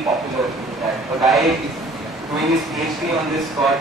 very popular in that. A guy doing his PhD on this got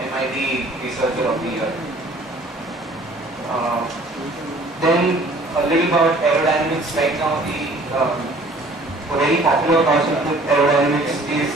MIT Researcher of the Year. Then a little about aerodynamics. Right now, a very popular concept with aerodynamics is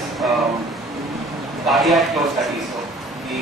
cardiac flow studies. So the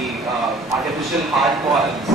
artificial heart valves,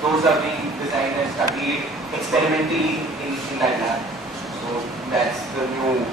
those are being designed and studied experimentally in that lab. So that's the new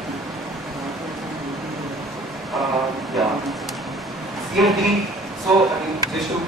CFD. So I mean, just to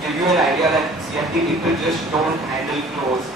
give you an idea that CFD people just don't handle flows.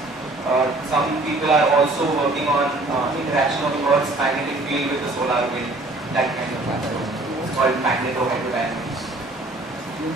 Some people are also working on interaction of Earth's magnetic field with the solar wind, that kind of matter. It's called magnetohydrodynamics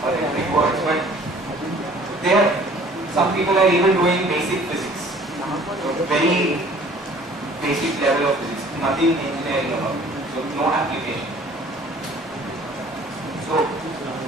or electric words. But some people are even doing basic physics, so very basic level of physics, nothing engineering about it, so no application. So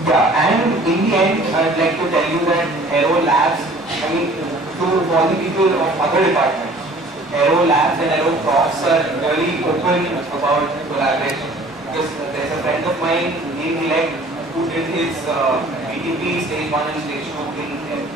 yeah, and in the end, I'd like to tell you that Aero Labs, I mean, to all the people of other departments, Aero Labs and Aero Profs are really open about collaboration. Because there's a friend of mine named Dilek who did his BTP stage 1 and stage 2 in Aero.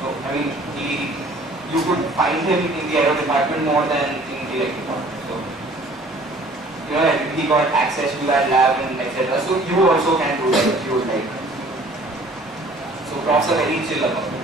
So, I mean, you could find him in the Aero department more than in the Dilek department. So, you know, he got access to that lab and etc. So, you also can do that if you would like. So, profs are very chill about it.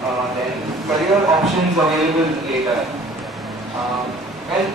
Then career options available later. Well,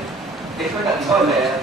different answer there.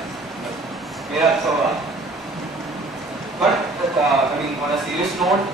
But I mean, on a serious note,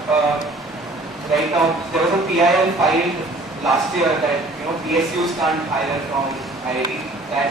right now there was a PIL filed last year that PSUs can't hire from IIT. That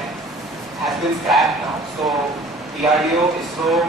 has been scrapped now. So DRDO, ISRO,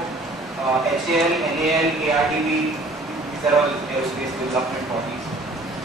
HAL, NAL, ARDB, these are all aerospace development bodies.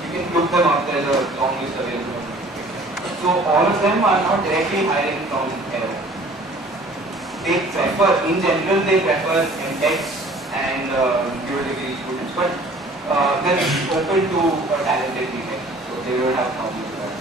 You can look them up, there's a long list available. So all of them are not directly hiring from Aero. They prefer, in general, they prefer MTechs and dual degree students, but they're open to talented BTech, so they will have problems with that.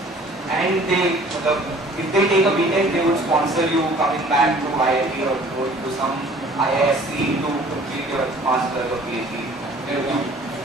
And if they take a BTech, they would sponsor you coming back to IIT or going to some IISc to complete your master's or PhD. You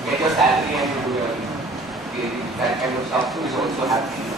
get your salary and you do your that kind of stuff is also happening.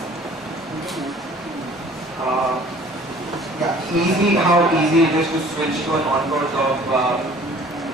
How easy it is to switch to an on-course of,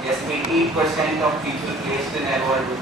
yes, 80% of people placed in Aero would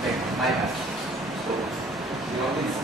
like my batch. So, it's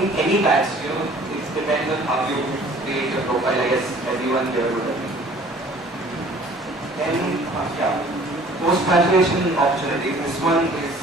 in any batch, it depends on how you create your profile. I guess everyone here would have. Then, post-graduation opportunities. This one is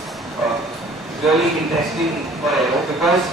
really interesting for Aero because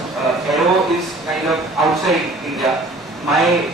Aero is kind of outside India. My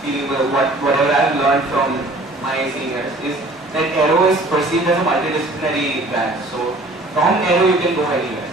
feeling, whatever I've learned from my seniors is that Aero is perceived as a multidisciplinary branch. So from Aero you can go anywhere.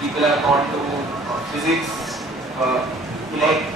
People are taught to physics, elect,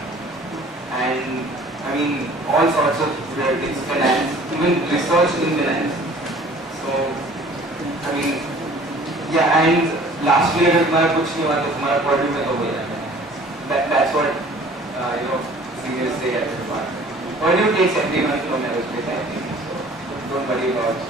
and I mean all sorts of things, finance, even research in finance. So I mean. Yeah, and last year तुम्हारा कुछ नहीं हुआ तो तुम्हारा पढ़ने में तो हो जाता है. That's what seniors say at the department. Purdue takes everyone from aerospace, I think. So don't worry about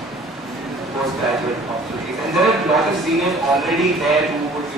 postgraduate opportunities. And there are a lot of seniors already there who would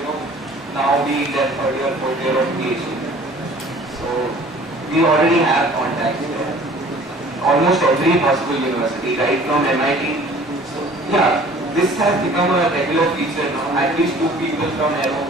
now be in their third year, fourth year of PhD. So we already have contacts there. Almost every possible university, right from MIT. So yeah. This has become a regular feature now. At least 2 people from Aero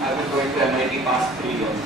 have been going to MIT past 3 years.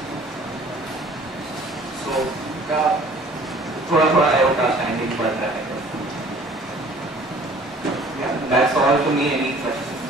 So, थोड़ा Aero का standing बढ़ रहा है. Yeah, that's all to me. Any questions?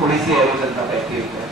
थोड़ी सी Aero चलता बैठी है.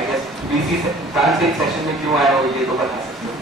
I guess BC translate session में क्यों आया हो ये तो बता सकते हो.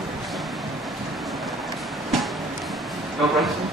No question?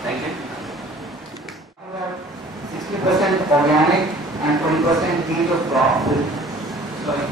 Thank you. 60% organic and 20% heat of crop. Sorry.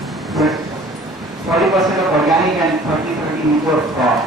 40% of organic and 30% heat of crop.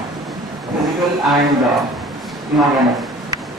Physical and inorganic.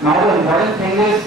Now the important thing is,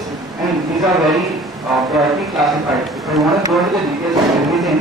these are very broadly classified. If I want to go into the details of everything,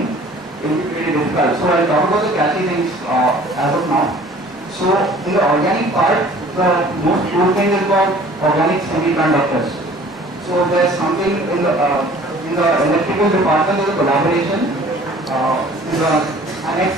it will be pretty difficult. So I'll talk about the catchy things as of now. So in the organic part, the most cool thing is about organic semiconductors. So there's something in the electrical department, there's a collaboration in the annex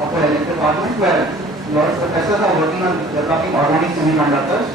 of the electrical department where a lot of professors are working on developing organic semiconductors.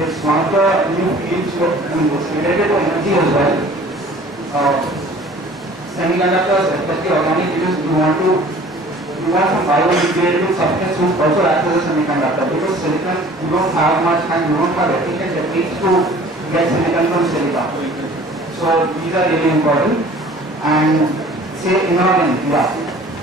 It's one of the new fields it's related to energy as well. Semiconductors, especially organic, because you want some biodegradable substance which also acts as a semiconductor. Because silicon, you don't have much and you don't have efficient techniques to get silicon from silica. So these are really important. And say inorganic, yeah.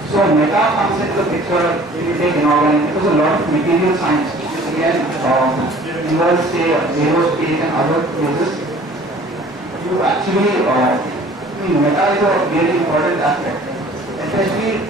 So meta comes into the picture when you take inorganic because a lot of material science again involves say aerospace and other places. You actually meta is a very important aspect, especially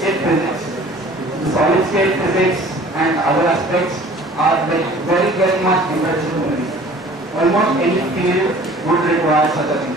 state physics. The solid state physics and other aspects are like very much interdisciplinary. Almost any field would require such a thing.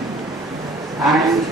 And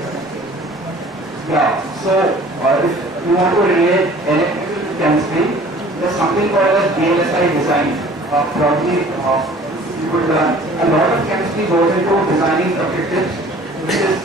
yeah, so if you want to relate electrical to chemistry, there's something called as VLSI design. Probably you could learn. A lot of chemistry goes into designing objectives, which is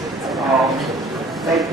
like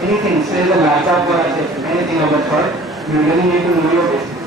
anything, say the laptop or anything of that sort, you really need to know your basics.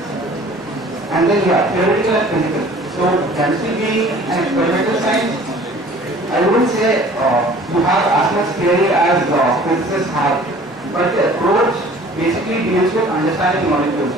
And then yeah, theoretical and physical. So chemistry being an experimental science, I wouldn't say you have as much theory as physicists have, but the approach basically deals with understanding molecules.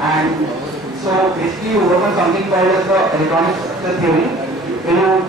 And so basically you work on something called as the electronic structure theory, where you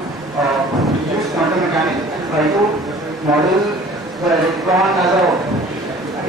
use quantum mechanics and try to model the electron as a,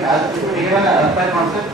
as if you take an abstract concept,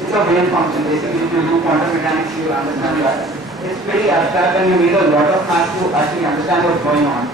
it's a wave function. Basically if you do quantum mechanics you will understand that. It's pretty abstract and you need a lot of math to actually understand what's going on.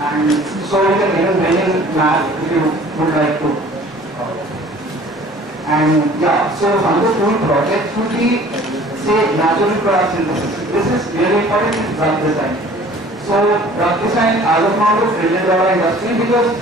And so you can even bring in math if you would like to. And yeah, so some of the cool projects would be, say, natural product synthesis. This is really important in drug design. So drug design as of now is a $1 trillion industry because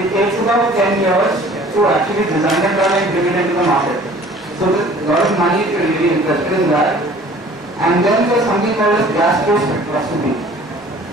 it takes about 10 years to actually design a drug and bring it into the market. So there's a lot of money if you're really interested in that. And then there's something called as gas-phase spectroscopy.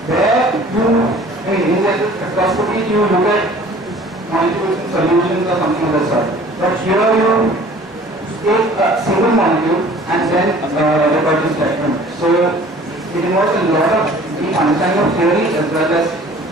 There in the spectroscopy you look at molecules in solutions or something of that sort. But here you take a single molecule and then record the spectrum. So it involves a lot of deep understanding of theory as well as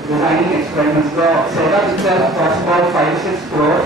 designing experiments. The setup itself costs about 5-6 crores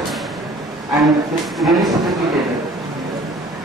and it's really sophisticated.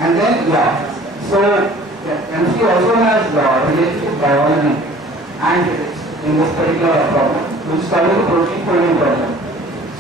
And then so chemistry also has related to biology and physics in this particular problem, which studies the protein folding problem.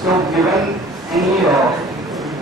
So given any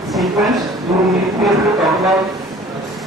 sequence, you need to be able to talk about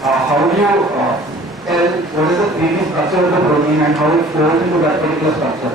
how do you tell what is the 3D structure of the protein and how it flows into that particular structure.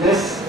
This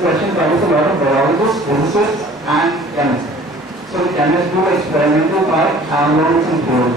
question covers a lot of biologists, physicists and chemists. So the chemists do experimental part, analysis and theory.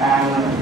And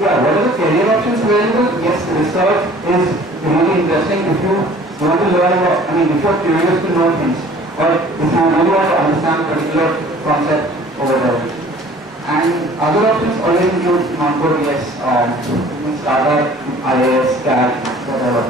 yeah, what are the career options available? Yes, research is really interesting if you want to learn about, if you're curious to know things, or if you really want to understand a particular concept over there. And other options always include non-code, yes, startup, IAS, CAD, whatever.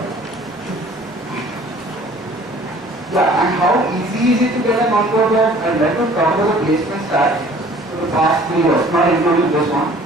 Yeah, and how easy is it to get a non-code job? I'd like to talk about the placement stats for the past 3 years, not including this one.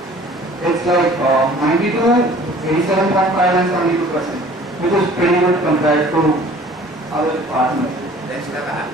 It's like 92, 87.5 and 72%, which is pretty good compared to other departments. Rest of app.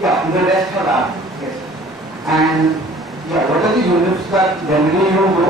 Yeah, the rest of that, yes. And yeah, what are the units that generally you do?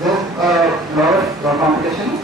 There's a lot of competition.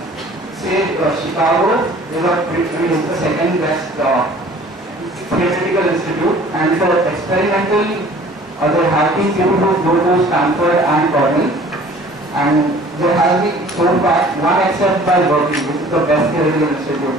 Say Chicago is the second best theoretical institute, and for experimental there have been people who go to Stanford and Cornell, and there has been so far one except by Berkeley, which is the best theoretical institute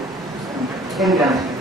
in chemistry.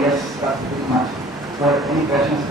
Yes, that's pretty much. So, any questions?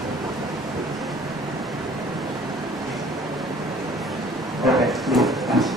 Okay, cool. Thanks.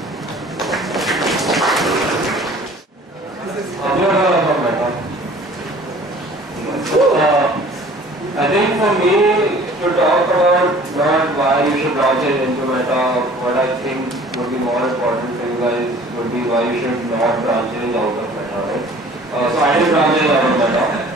I think for me, to talk about not why you should branch into Meta, what I think would be more important for you guys would be why you should not branch out of Meta, right? So I did branch out of Meta.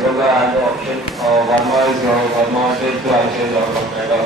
Even though I had the option, one more is wrong, one more did branch out of Meta.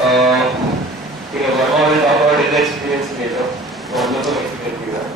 One more will talk about his experience later. Wonderful experience we had.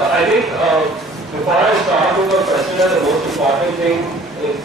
I think before I start with the question, the most important thing is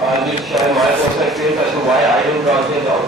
I'll just share my personal experience as to why I didn't branch it out.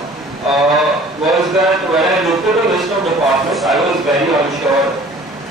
Was that when I looked at the list of departments, I was very unsure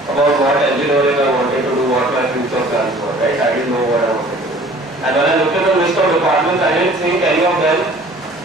about what engineering I wanted to do, what my future plans were, right? I didn't know what I wanted to do. And when I looked at the list of departments, I didn't think any of them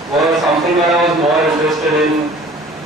were something that I was more interested in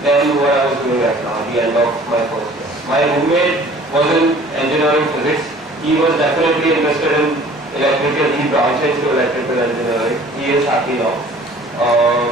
than what I was doing right now at the end of my first year. My roommate was in engineering physics. He was definitely interested in electrical. He branched into electrical engineering. He is happy now.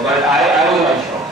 But I was not sure.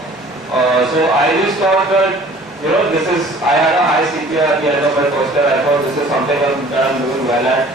So I just thought that, this is, I had a high CPA at the end of my first year. I thought this is something that I'm doing well at.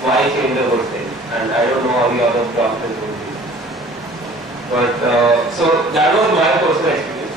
Why change the whole thing? And I don't know how the other branches will be. But, so that was my personal experience.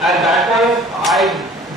At that point, I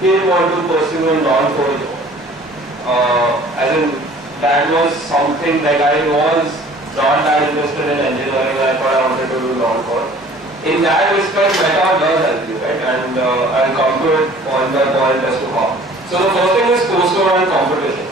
did want to pursue a non-core job. As in, that was something like I was not that interested in engineering. I thought I wanted to do non-core. In that respect, Meta does help you, right? And I'll come to it point by point as to how. So the first thing is coursework and competition.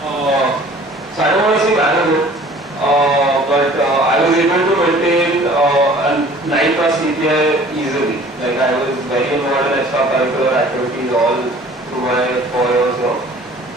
So I don't want to say management, but I was able to maintain a 9+ CPA easily. Like I was very involved in extracurricular activities all through my 4 years now,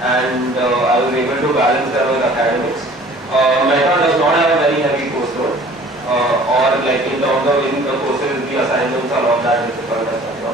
and I was able to balance them with academics. Meta does not have a very heavy coursework, or like in terms of in the courses, the assignments are not that difficult, etc.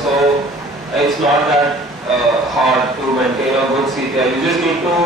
So it's not that hard to maintain a good CPA. You just need to,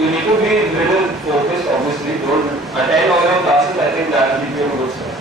you need to be a little focused. Obviously, don't attend all your classes. I think that will give you a good start.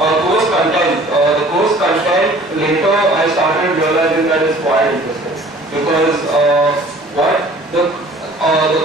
Course content. The course content, later I started realizing that it's quite interesting because the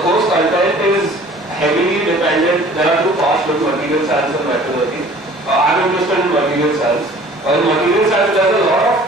course content is heavily dependent. There are two parts with material science and metallurgy. I'm interested in material science. In material science, there's a lot of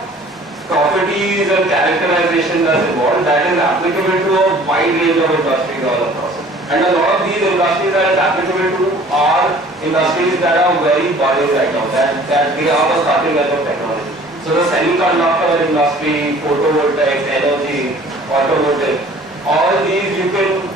properties and characterization that's involved that is applicable to a wide range of industries all across. And a lot of these industries that is applicable to are industries that are very budding right now, that they are the cutting edge of technology. So the semiconductor industry, photovoltaics, energy, automotive, all these you can,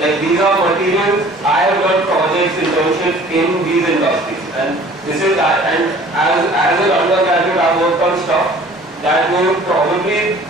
these are materials. I have done projects, internships in these industries, and this is that. And as an undergraduate, I've worked on stuff that will probably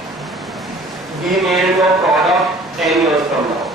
be made into a product 10 years from now.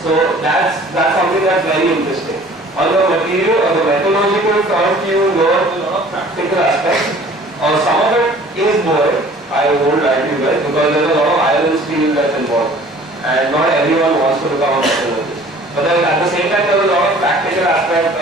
So that's something that's very interesting. On the material, on the metallurgical front, you learn a lot of practical aspects. Some of it is boring, I won't lie to you guys, because there's a lot of iron and steel that's involved. And not everyone wants to become a metallurgist. But then at the same time, there's a lot of practical aspect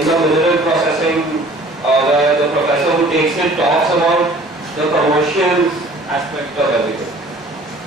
in the mineral processing, where the professor who takes it talks about the commercial aspect of everything.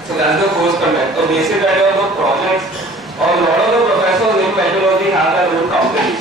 So that's the course content. The basic idea of the projects. A lot of the professors in metallurgy have their own companies.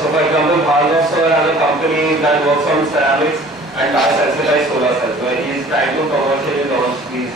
So for example, Bhargav sir has a company that works on ceramics and dye-sensitized solar cells, where he is trying to commercially launch these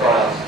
products.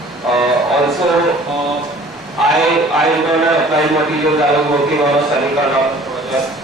I interned at Applied Materials. I was working on a semiconductor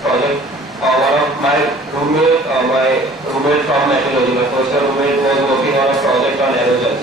project. One of my roommate from metallurgy, my first year roommate, was working on a project on aerogels.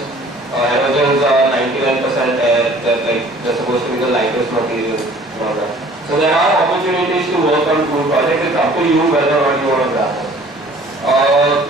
Aerogels are 99% air, they're supposed to be the lightest material and all that. So there are opportunities to work on cool projects. It's up to you whether or not you want to grab them.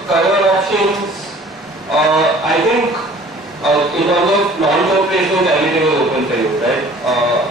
Career options, I think in terms of non-core placements, everything is open for you, right?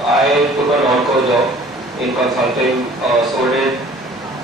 I took a non-core job in consulting, so did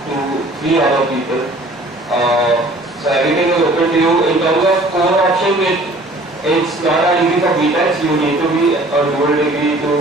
2-3 other people. So everything is open to you. In terms of core option, it's not that easy for BTechs. You need to be a dual degree to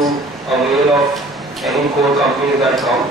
avail of any core companies that come.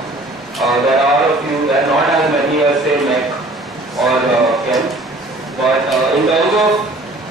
There are a few, there are not as many as say MEC or Chem. But in terms of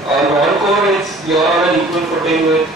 Non-core, you're on an equal footing with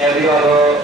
every other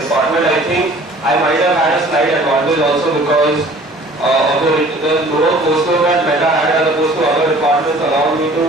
department. I think I might have had a slight advantage also because of the lower course load that Meta had as opposed to other departments allowed me to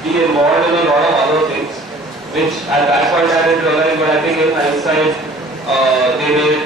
be involved in a lot of other things, which at that point I didn't realize, but I think in hindsight they made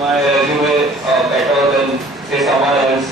my resume better than say someone else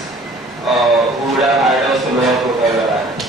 who would have had a similar profile that I had.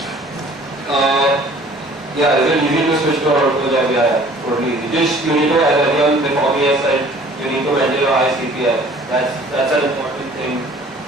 Yeah, is it easy to switch to a auto job? Yeah, totally easy. Just you need to, as everyone before me has said, you need to maintain your high CPI. That's an important thing.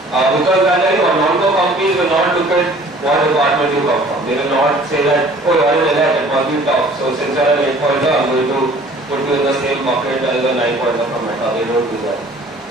Because I tell you, non-core companies will not look at what department you come from. They will not say that, oh, you're in elect, it must be top. So since you're an 8-pointer, I'm going to put you in the same bucket as a 9-pointer from Meta. They don't do that.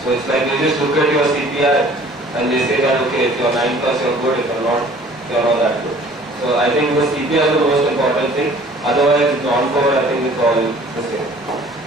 So it's like they just look at your CPI and they say that, okay, if you're 9+, you're good. If you're not that good. So I think the CPI is the most important thing. Otherwise, non-core, I think it's all the same.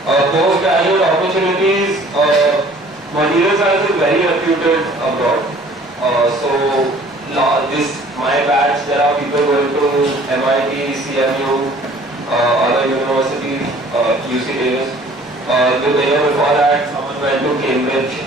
Postgraduate opportunities, material science is very reputed abroad. My batch, there are people going to MIT, CMU, other universities, UC Davis. The year before that, someone went to Cambridge.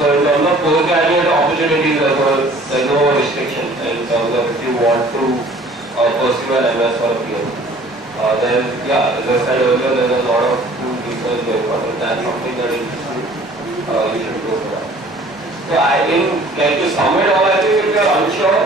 So in terms of postgraduate opportunities, there's no restriction in terms of if you want to pursue an MS for a PhD. Then, yeah, as I said earlier, there's a lot of good research going on. If that's something that interests you, you should go for that. So to sum it all, I think if you're unsure,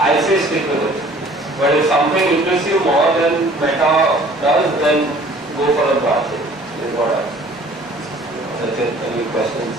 I'd say stick with it. But if something interests you more than Meta does, then go for a branching. Is what I say. That's it. Any questions?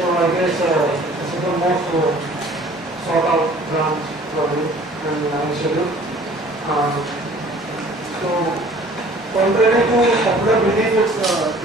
So I guess this is the most sort out branch for you and I schedule. So contrary to popular belief, it's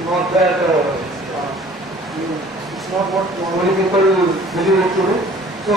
not that it's not what normally people believe it to be. So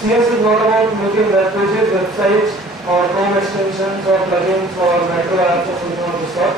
CS is not about making web pages, websites, or Chrome extensions, or plugins, or macro apps, or something of the sort.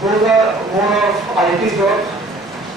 Those are more of IT jobs,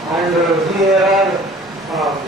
and we are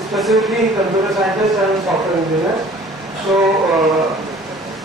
specifically computer scientists and software engineers. So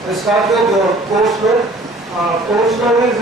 we start with coursework. Coursework is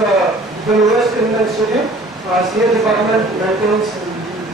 the lowest in the institute. CS department maintains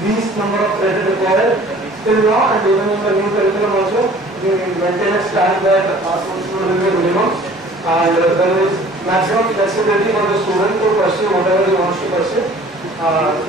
least number of credit required till now, and even in the new curriculum also, we maintain a stand that will be minimum, and there is maximum flexibility for the student to pursue whatever he wants to pursue.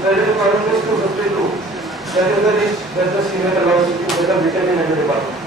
Credit requirement is 252. That is the reach that the senior allows you to get a BTech in every department.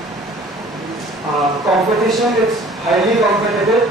Competition is highly competitive.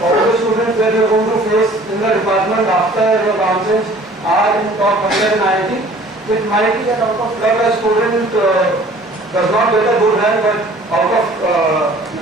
All the students that you are going to face in the department after your branches are in top 100 in IIT. It might be that out of luck a student does not get a good rank, but out of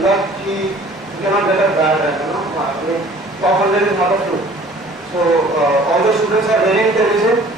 luck he cannot get a bad rank. Top 100 is not a fluke. So all the students are very intelligent,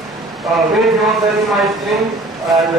way beyond that you might think, and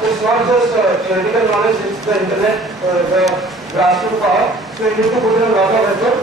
it's not just theoretical knowledge, it's the internet, the grassroots power. So you need to put in a lot of effort.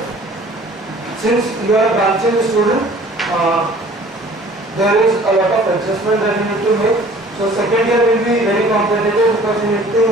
Since you are branching the student, there is a lot of adjustment that you need to make. So second year will be very competitive because you need to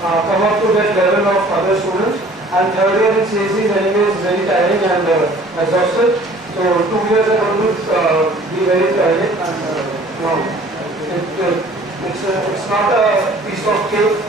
come up to that level of other students. And third year in CSE is anyways very tiring and exhausted. So 2 years are going to be very tiring, and it's not a piece of cake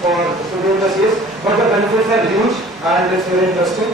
for students the CS, but the benefits are huge and it's very interesting.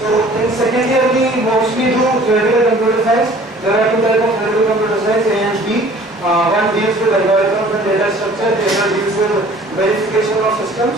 So in second year we mostly do theoretical computer science. There are two types of theoretical computer science, A and B. One deals with algorithms and data structure, the other deals with verification of systems.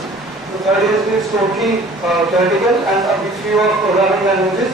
The third year is totally theoretical and a few of programming languages.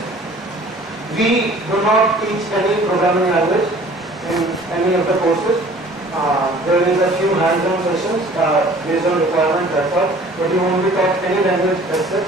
We do not teach any programming language in any of the courses. There is a few hands-on sessions based on requirement, that's all. But you won't be taught any language as such.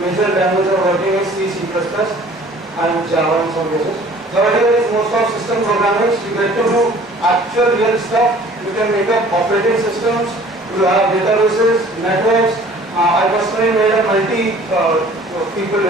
Major language of working is C, C++, and Java in some cases. Third year is most of system programming. You get to do actual real stuff. You can make up operating systems. You have databases, networks. I personally made a multi-people,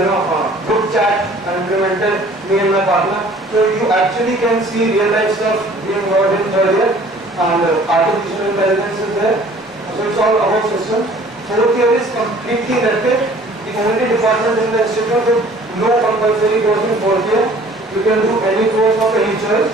group chat and implemented me and my partner. So you actually can see real life stuff being worked in third year, and artificial intelligence is there. So it's all about system. Fourth year is completely elective. The only department in the institute with no compulsory course in fourth year. You can do any course of any choice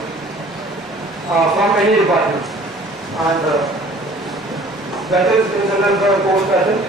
from any department, and that is in general the course pattern.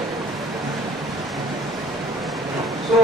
So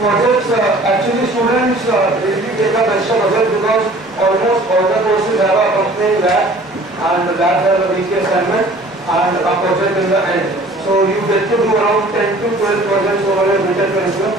projects, actually students usually take up extra project because almost all the courses have a accompanying lab, and the lab has a weekly assignment and a project in the end. So you get to do around 10 to 12 projects over your BTech curriculum,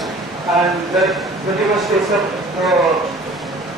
and that pretty much takes up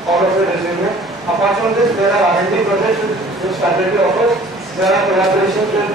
all of your resume. Apart from this, there are R&D projects which faculty offers. There are collaborations with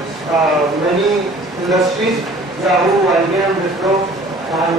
many industries, Yahoo, IBM, Wipro, and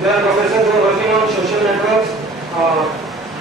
there are professors who are working on social networks,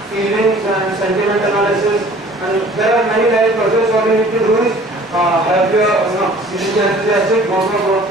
feelings and sentiment analysis, and there are many live projects. All you need to do is have your enthusiastic, go to a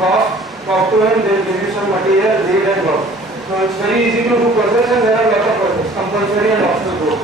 talk to him, they will give you some material, read and work. So it's very easy to do projects, and there are a lot of projects, compulsory and optional both.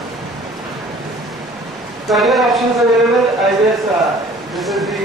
Career options available, I guess this is the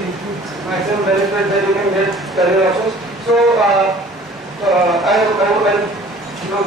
maximum benefit that you can get career options. So I will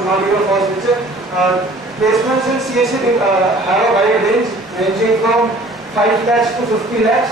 not give a false picture. Placements in CSE have a wide range ranging from 5 lakhs to 50 lakhs.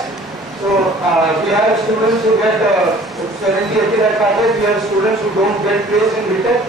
So we have students who get 70-80 lakh package. We have students who don't get placed in BTech.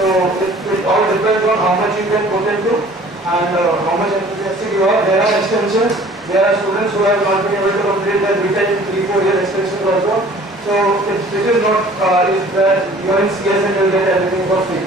So it all depends on how much you can put into and how much enthusiastic you are. There are extensions. There are students who have not been able to complete their BTech in 3-4 year extensions also. So it is not is that you are in CS and you will get everything for free.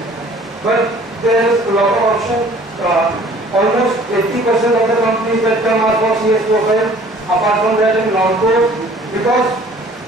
But there is a lot of option. Almost 80% of the companies that come are for CS profile. Apart from that, in non-core, because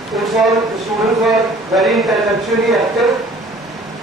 it's all students who are very intellectually active,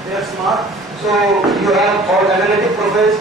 they are smart. So you have all analytic profiles,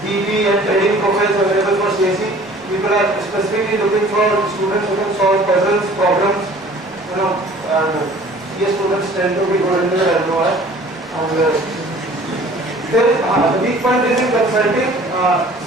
DB and trading profiles available for CSE. People are specifically looking for students who can solve puzzles, problems, and CS students tend to be good in the LOI. And the weak point is in consulting.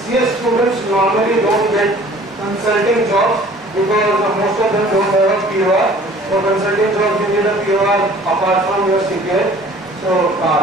CS students normally don't get consulting jobs because most of them don't have a POR. For consulting jobs, you need a POR apart from your CPA. So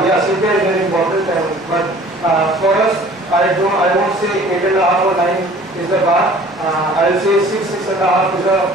yeah, CPA is very important. But for us, I won't say 8.5 or 9 is the bar. I'll say 6.5 is a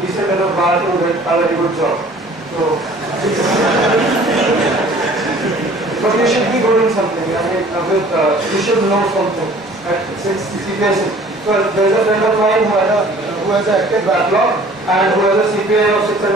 decent enough bar to get a very good job. So, but you should be good in something. I mean, you should know something. Since CPA, so there's a friend of mine who has an active backlog and who has a CPA of 6.5.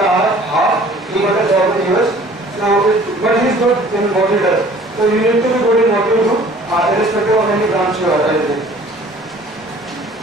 He got a job in US. So, but he's good in what he does. So you need to be good in what you do, irrespective of any branch you are. I think.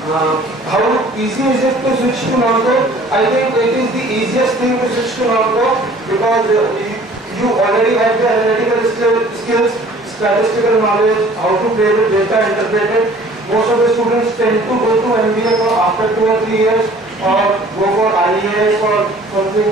How easy is it to switch to non-core? I think it is the easiest thing to switch to non-core because you already have the analytical skills, statistical knowledge, how to play with data, interpret it. Most of the students tend to go to MBA for after 2 or 3 years or go for IAS or something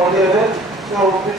or the other. So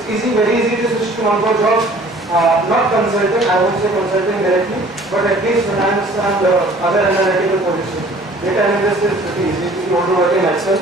it's very easy to switch to non-core jobs. Not consulting, I won't say consulting directly, but at least finance and other analytical positions. Data analyst is pretty easy if you want to work in Excel.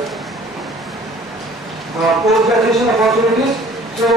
Post-graduation opportunities. So,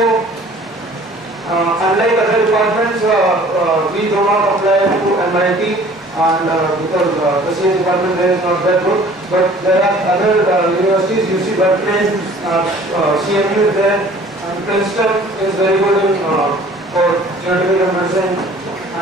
unlike other departments, we do not apply to MIT and because the CS department there is not that good. But there are other universities, UC Berkeley, CMU is there, and Princeton is very good in for theoretical medicine,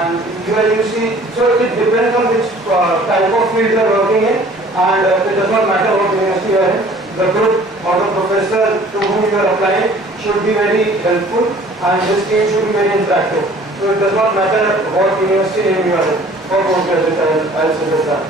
and UC. So it depends on which type of field you are working in, and it does not matter what university you are in. The group or the professor to whom you are applying should be very helpful, and this team should be very interactive. So it does not matter what university name you are in. For postgraduate, I'll suggest that.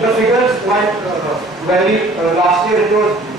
The figures might vary. Last year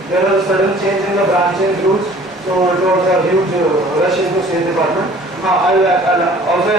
there was a sudden change in the branching rules, so it was a huge rush into sales department. Also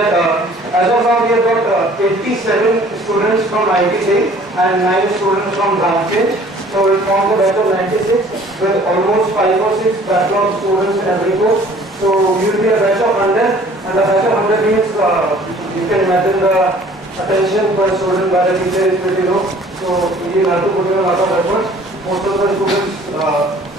as of now we have got 87 students from IT sales and 9 students from branching. So it forms a batch of 96 with almost 5 or 6 backlog students in every course. So So you will be a batch of 100, and a batch of 100 means you can imagine the attention per student by the teacher is pretty low. So you have to put in a lot of effort. Most of the students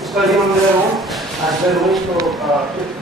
study on their own at their room, so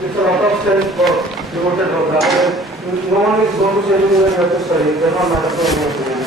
it's a lot of self-devoted work. Rather, no one is going to tell you that you have to study. It does not matter for anyone.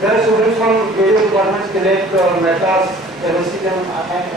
There are students from various departments, Connect, Metas, MSc Chem. I think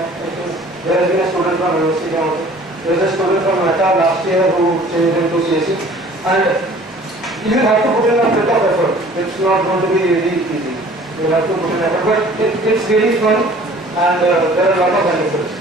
there has been a student from MSc Chem also. There is a student from Meta last year who changed into CSE. And you have to put in a bit of effort. It's not going to be really easy. You have to put in effort, but it's really fun, and there are a lot of benefits.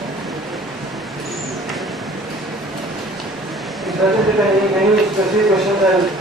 If there is any specific questions I would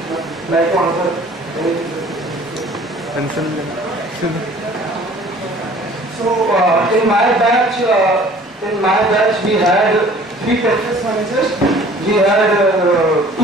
like to answer. So in my batch we had 3 practice managers. We had 2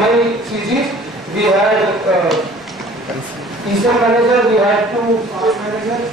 MI CGs. We had ESL manager. We had 2 SaaS managers.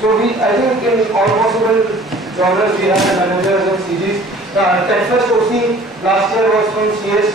So I think in all possible genres we had managers and CGs. Tech First OC last year was from CS,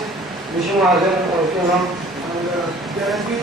Vishnu Mahajan, if you know. And there has been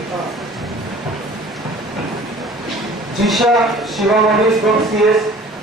Jisha Shivamani is from CS,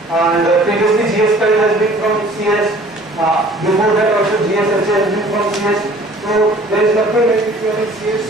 and previously GS Kyle has been from CS. Before that also GSH has been from CS. So there is nothing like if you are in CS.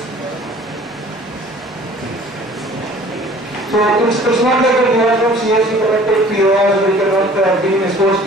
So it's not like if you are from CS, you cannot take PORs or you cannot be in sports.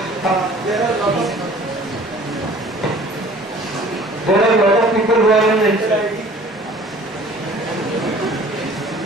There are a lot of people who are in inter-IT.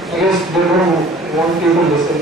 I guess they don't want you to listen.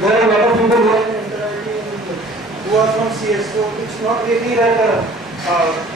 There are a lot of people who are in inter-IT who are from CS. So it's not really that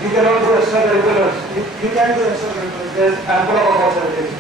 you cannot do extracurriculars. You can do extracurriculars. There is ample of opportunities.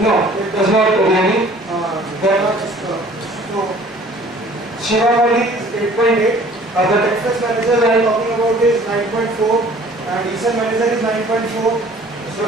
No, it does not really. They are not just so Shivamani is 8.8. The Tech First manager I am talking about is 9.4, and ESL manager is 9.4. So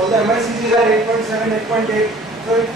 all the MICGs are 8.7, 8.8. So it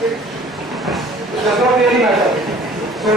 does not really matter. So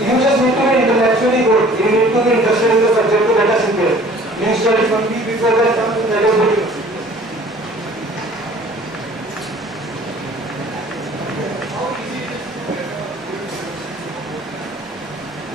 you just need to be intellectually good. You need to be interested in the subject to get a CPA. You study from B before that comes, that is good.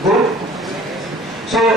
Good. So, you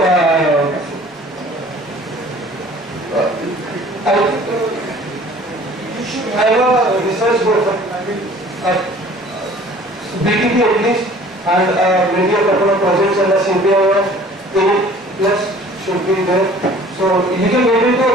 should have a research group, I mean, BTP at least, and maybe a couple of projects and a CPI of 8 plus should be there. So, you can get into a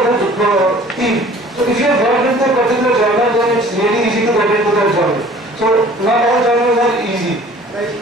team. So, if you have worked into a particular journal, then it's really easy to get into that journal. So, not all journals are easy. Like,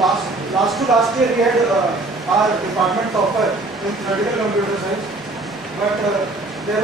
last year we had our department topper in theoretical computer science, but there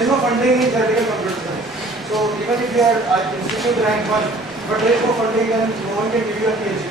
is no funding in theoretical computer science. So even if you are institute rank 1, but there is no funding, then no one can give you a PhD.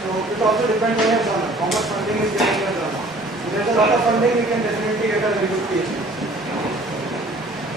So it also depends on your journal, how much funding is given in your journal. If there is a lot of funding, you can definitely get a very good PhD.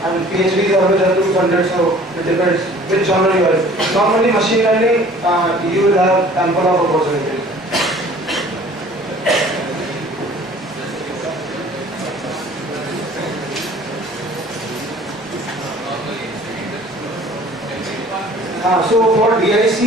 And PhD is always up to funded, so it depends which genre you are in. Normally machine learning, you will have ample of opportunities. So for DIC,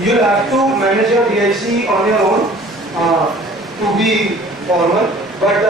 you will have to manage your DIC on your own to be formal. But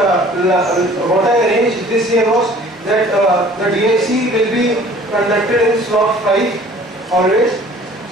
what I arranged this year was that the DIC will be conducted in slot 5 always.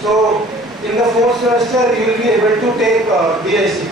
So in the 4th semester you will be able to take DIC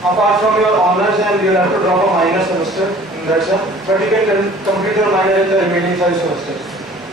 apart from your honors, and you will have to drop a minor semester in that sem. But you can complete your minor in the remaining 5 semesters.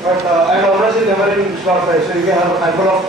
But and honors is never in slot 5, so you can have ample of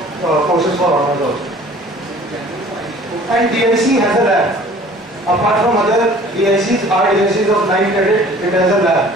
courses for honors also. And DIC has a lab. Apart from other DICs, our DICs of 9 credit, it has a lab.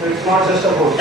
So it's not just a course.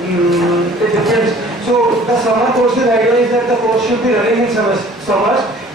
It depends. So the summer courses idea is that the course should be running in summers,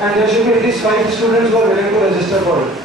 and there should be at least 5 students who are willing to register for it.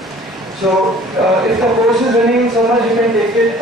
So if the course is running in summers, you can take it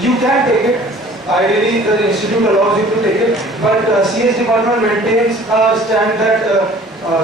You can take it. Ideally, the institute allows you to take it, but CS department maintains a stand that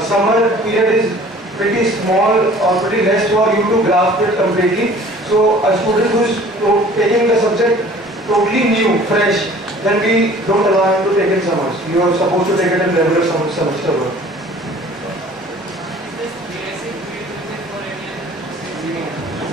summer period is pretty small or pretty less for you to grasp it completely. So a student who is taking the subject totally new, fresh, then we don't allow him to take it summers. You are supposed to take it in regular semester work.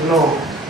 No,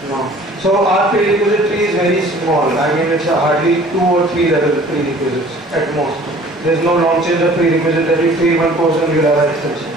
no. So our prerequisite fee is very small. I mean, it's hardly 2 or 3 level prerequisites at most. There's no long change of prerequisite. Every fail one course and you'll have an extension.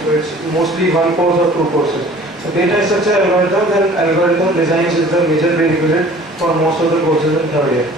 So it's mostly one course or 2 courses. So data structure algorithm, then algorithm designs is the major prerequisite for most of the courses in third year.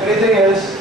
Anything else?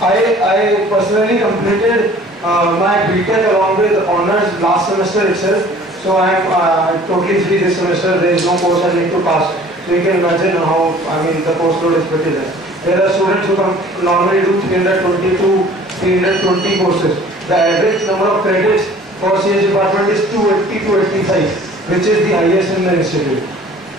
I personally completed my BTech along with honors last semester itself. So I am totally free this semester. There is no course I need to pass. So you can imagine how, I mean, the course load is pretty less. There are students who normally do 320 to 320 courses. The average number of credits for CS department is 280 to 85, which is the highest in the institute.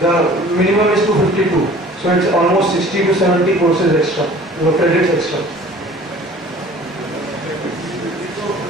The minimum is 252. So it's almost 60 to 70 courses extra, credits extra.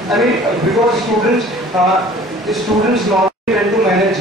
I mean, because students normally tend to manage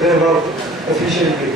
their work efficiently.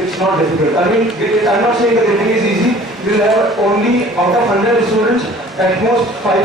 It's not difficult. I mean, I'm not saying the grading is easy. You'll have only out of 100 students, at most 5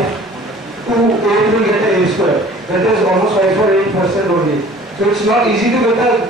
to 8 will get a square. That is almost 5 or 8% only. So it's not easy to get a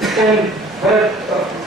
10, but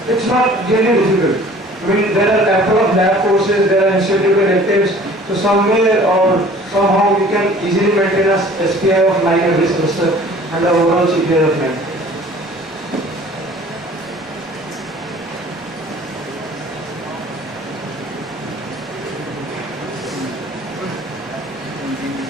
it's not really difficult. I mean, there are ample of lab courses, there are institute electives, so somewhere or somehow you can easily maintain a SPI of 9 every semester and the overall CPI of 9.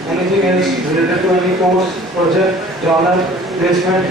Anything else related to any course, project, journal, placement?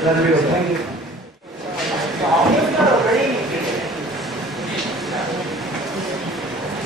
That'll be all. Thank you. So how many of you are already integrated?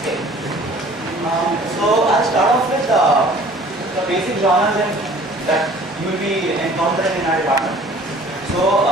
Okay. So I'll start off with the basic genres that you will be encountering in our department. So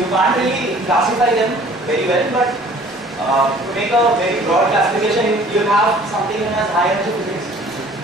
you can't really classify them very well, but to make a very broad classification, you'll have something known as high energy physics,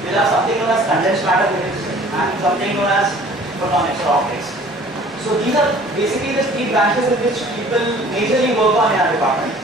you'll have something known as condensed matter physics, and something known as photonics or optics. So these are basically the 3 branches in which people majorly work on in our department.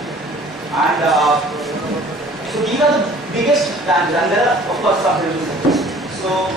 And so these are the biggest branches, and there are of course subdivisions. So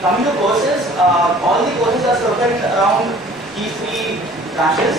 coming to courses, all the courses are circled around these 3 branches.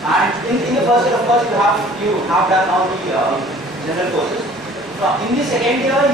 And in the first year, of course, you have done all the general courses. In the second year,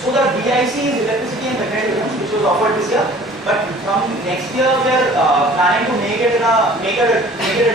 so the BIC is electricity and magnetism, which was offered this year. But from next year, we are planning to make it a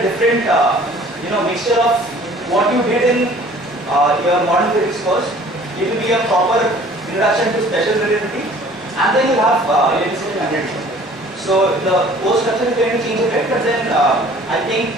different, mixture of what you did in your modern physics course. It will be a proper introduction to special relativity, and then you have electricity and magnetism. So the course structure is going to change a bit, but then I think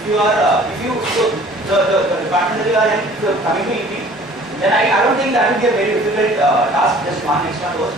so the department that you are in, if you are coming to EP, then I don't think that will be a very difficult task, just one extra course.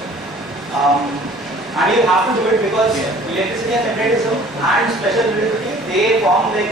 And you have to do it because electricity and magnetism and special relativity, they form like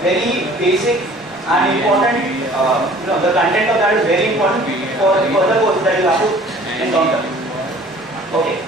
very basic and important, the content of that is very important for further courses that you have to encounter. Okay,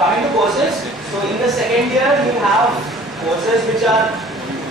coming to courses, so in the second year you have courses which are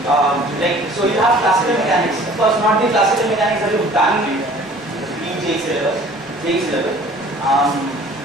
so you have classical mechanics, of course not the classical mechanics that you've done in JX level.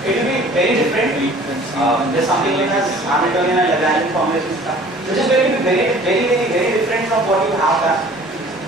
It will be very different. There's something like as Hamiltonian and Lagrangian formulations, which is going to be very different from what you have done.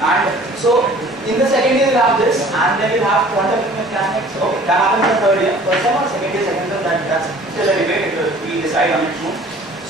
And so in the second year you have this, and then you have quantum mechanics. Okay, that happens in the third year. First time or second year, that's still a debate. We decide on it soon.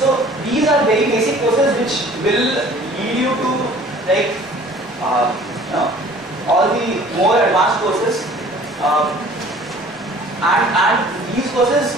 So these are very basic courses which will lead you to all the more advanced courses. and these courses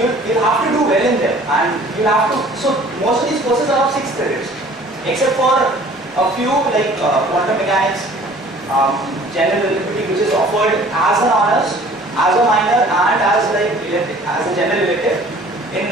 you'll have to do well in them, and you'll have to. So most of these courses are of 6 credits, except for a few like quantum mechanics, general relativity, which is offered as an honors, as a minor, and as like as a general elective in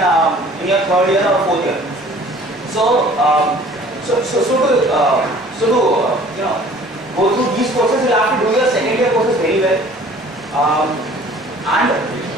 your 3rd year or 4th year. So to you know, go through these courses, you'll have to do your 2nd year courses very well. And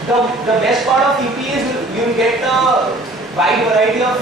the best part of EP is you'll get a wide variety of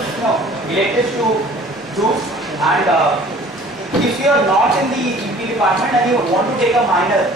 electives to choose. And if you are not in the EP department and you want to take a minor,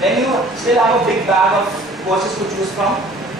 then you still have a big bag of courses to choose from.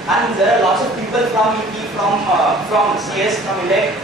And there are lots of people from EP, from CS, from Elect,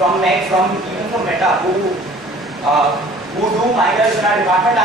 from MEC, even from Meta who do minors in our department.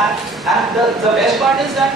And the best part is that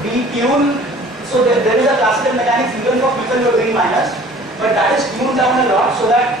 we tune, so there is a classical mechanics even for people who are doing minors, but that is tuned down a lot so that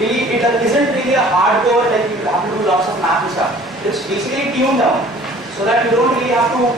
really it isn't really a hardcore, like you have to do lots of math and stuff. It's basically tuned down so that you don't really have to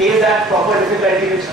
face that proper difficulty which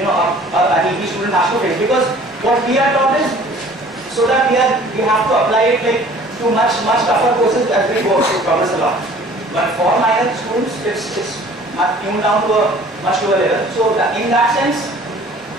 an EP student has to face. Because what we are taught is so that we have to apply it like to much tougher courses as we go to progress along. But for minor students, it's tuned down to a much lower level. So in that sense,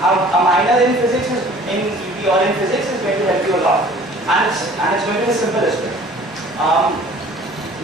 a minor in physics in EP or in physics is going to help you a lot, and it's going to be simple as well.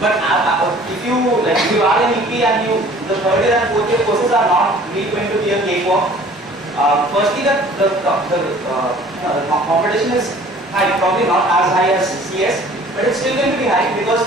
But if you are in EP and the 3rd year and 4th year courses are not really going to be a cakewalk. Firstly, the competition is high, probably not as high as CS, but it's still going to be high because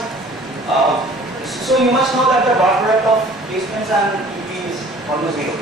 so you must know that the dot product of placements and EP is almost 0.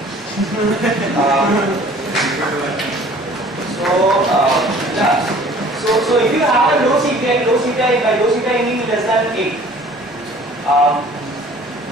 So if you have a low CPI, by low CPI I mean less than 8,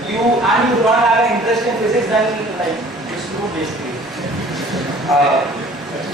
you do not have an interest in physics, then like you screw basically.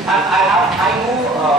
I know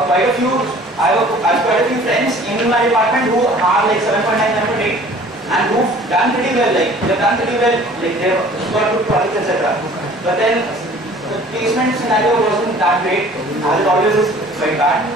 quite a few. I have quite a few friends in my department who are like 7.9, 7.8, and who've done pretty well. Like they've got good projects, etc. But then the placement scenario wasn't that great, as it always is quite bad,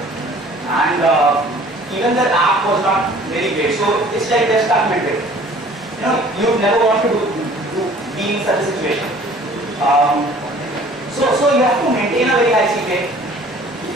and even the app was not very great. So it's like they're stuck midway. You never want to be in such a situation. So you have to maintain a very high CPA.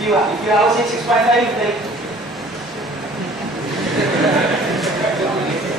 If you have a 6.5, like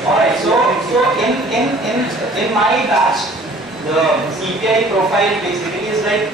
alright. So in my batch, the CPI profile basically is like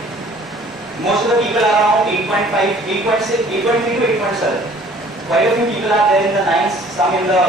most of the people are around 8.5, 8.6, 8.3 to 8.7. Quite a few people are there in the 9s, some in the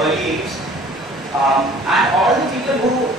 early 8s, and all the people who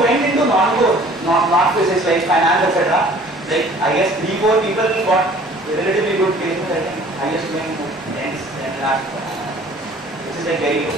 went into non-core, not physics like finance, etc. Like I guess 3-4 people got relatively good placement. I think highest going 10 lakh, which is like very low.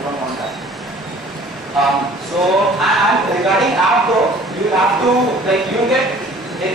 From one time. So and regarding app though, you have to you get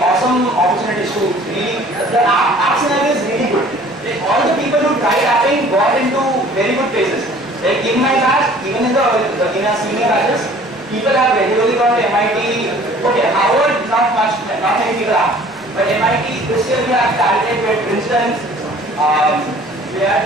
awesome opportunities to really. The app scenario is really good. All the people who tried apping got into very good places. Like in my batch, even in our senior batches, people have regularly gone to MIT. Okay, Harvard, not many people have. But MIT, this year we have Caltech, we had Princeton, we had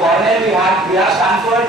Cornell, we have Stanford,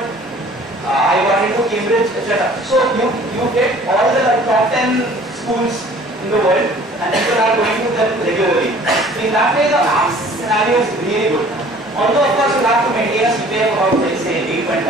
I got into Cambridge, etc. So you get all the top 10 schools in the world and people are going to them regularly. So in that way, the app scenario is really good. Although of course you have to maintain a CPA of about let's say 8.9.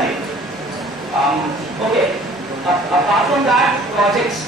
Okay. Apart from that, projects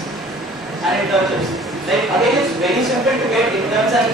and internships. Like again, it's very simple to get interns and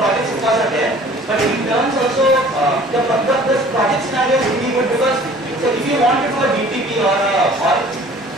projects of course are there. But interns also, the project scenario is really good because so if you want to do a DTP or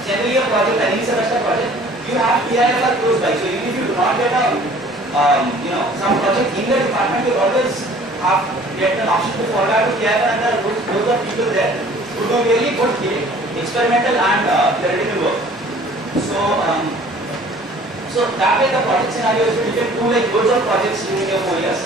generally a project, any semester project, you have PIFR close by. So even if you do not get a some project in the department, you always get an option to fall back to PIFR, and there are those are people there who do really good experimental and theoretical work. So that way the project scenario is you can do like loads of projects during your 4 years.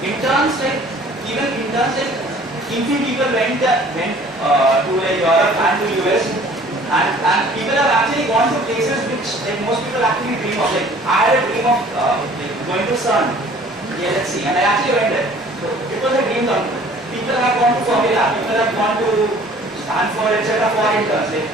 Interns like few people went to like Europe and to US And people have actually gone to places which like most people actually dream of. Like I had a dream of like going to CERN, the LHC, and I actually went there. So it was a dream come true. People have gone to Formula, people have gone to Stanford, etc. for interns. Like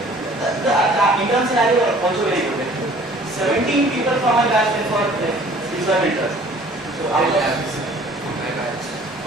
the intern scenario are also very good. Like, 17 people from my batch went for like these were interns. So out of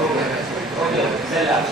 okay, Bell Labs.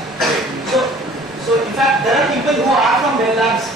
So in fact there are people who are from Bell Labs.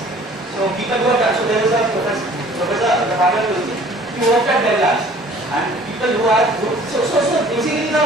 So people who are so there is a professor Rafael Tulsi, he worked at Bell Labs, and people who are so basically the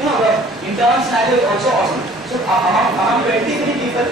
the intern scenario is also awesome. So among 23 people,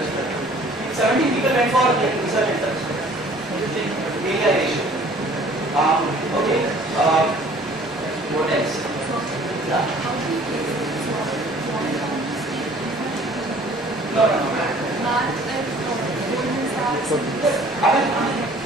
17 people went for research interns. Realization. Okay. What else? Yeah. No. I mean,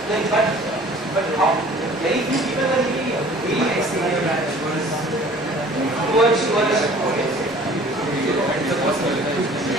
like, but how very few people are really excited towards okay.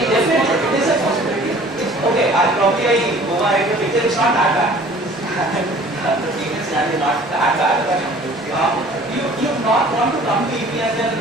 Definitely, it is a possibility. Okay, I'll probably go ahead with it. It's not that bad. The thing is that it's not that bad. But you not want to come to EP and then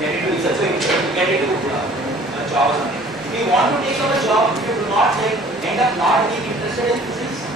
get into research. So you get into a job or something. If you want to take up a job, if you do not end up not being interested in physics,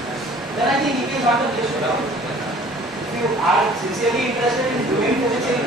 then I think EP is not the place to go. If you are sincerely interested in doing physics,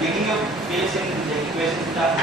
digging your face in the equations stuff,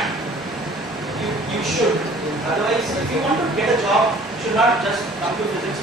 you should. Otherwise, if you want to get a job, you should not just come to physics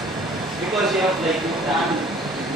because you have you can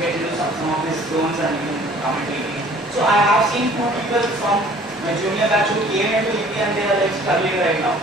get into some of these zones and you can come into EP. So I have seen 2 people from my junior batch who came into EP and they are struggling right now.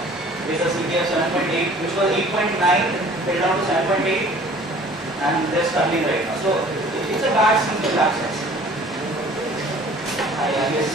With a CPA of 7.8, which was 8.9, fell down to 7.8, and they're struggling right now. So it's a bad thing in that sense. I guess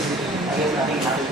nothing happens.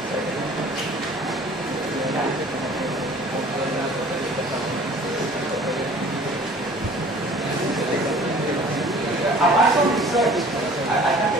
Apart from research, I can't.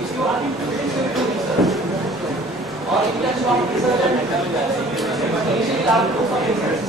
If you are interested in research, or if you can stop research and initially you have to do some research.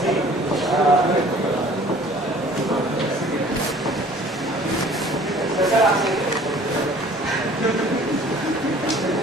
Sir,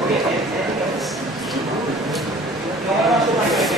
okay, anything else? No one wants to contribute.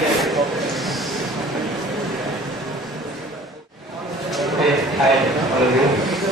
Hey, hi, all of you.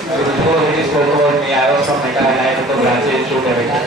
So before he spoke about me, I was from Meta and I took a branch in shoe chemical.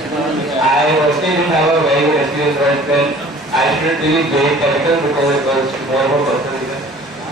I personally didn't have a very good experience, but then I shouldn't really blame chemical because it was more of a personal reason.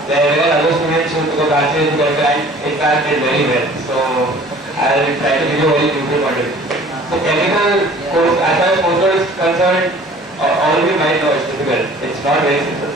There were other students who took a branch in chemical and in fact did very well. So I'll try to give you a very neutral point of view. So chemical course, as far as coursework is concerned, all of you might know it's difficult. It's not very simple.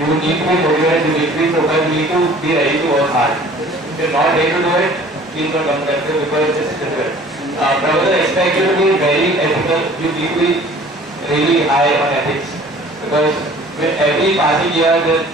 You need to be motivated, you need to be focused, you need to be ready to work hard. If you're not ready to do it, please don't come back because it's difficult. Professors expect you to be very ethical, you need to be really high on ethics. Because with every passing year, they're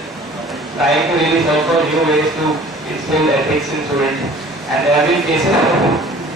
trying to really search for new ways to instill ethics in students. And there have been cases of,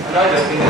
I'm not joking,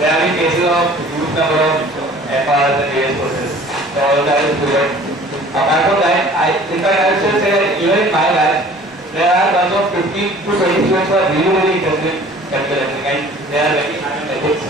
there have been cases of huge number of FRs and various courses. So all of that is good. Apart from that, in fact, I would still say that even in my batch, there are bunch of 15 to 20 students who are really interested in chemical engineering and they are very high on ethics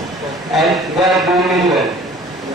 and they are doing really well.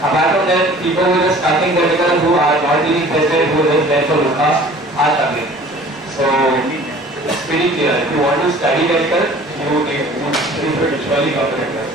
Apart from that, people who are just starting chemical who are not really interested, who are just there for Luca, are struggling. So it's pretty clear. If you want to study chemical, you should surely come to chemical.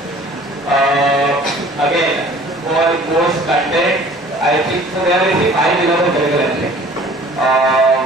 Again, for course content, I think so there are basically 5 pillars of chemical engineering.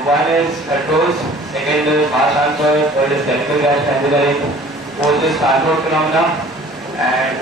One is controls, second is mass transfer, third is chemical gas engineering, fourth is transport phenomena, and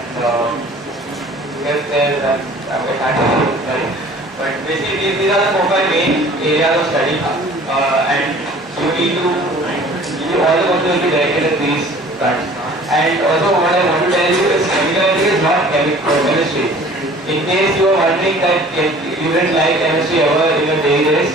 fifth is I can't tell you, sorry. But basically these are the 4-5 main areas of study, and all the courses will be directed at these fronts. And also what I want to tell you is chemical engineering is not chemistry. In case you are wondering that you didn't like chemistry ever in your daily days,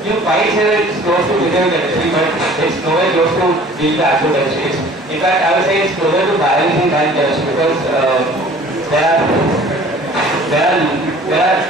you might say that it's close to physical chemistry, but it's nowhere close to being the actual chemistry. In fact, I would say it's closer to biology than chemistry because there are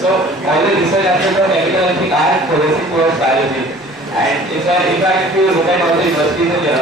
so all the research aspects of chemical engineering are progressing towards biology. And in fact, if you look at all the universities in the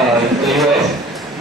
US,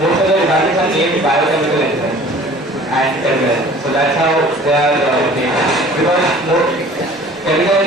most of the departments are named biochemical engineering and chemical. So that's how they are named. Because chemical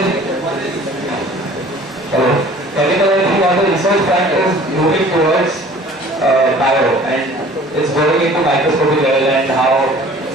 engineering on the research front is moving towards bio, and it's going into microscopic level and how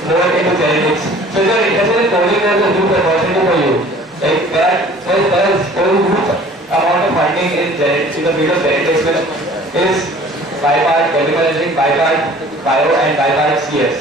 more into genetics. So if you're interested in coding, there's a huge opportunity for you. Like there's a huge amount of funding in genetics, in the field of genetics, which is by-part chemical engineering, by-part bio, and by-part CS.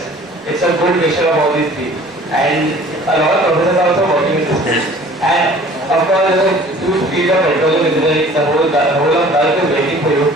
It's a good mixture of all these three. And a lot of professors are also working in this field. And of course, there's a huge field of petroleum engineering. The whole of Gulf is waiting for you.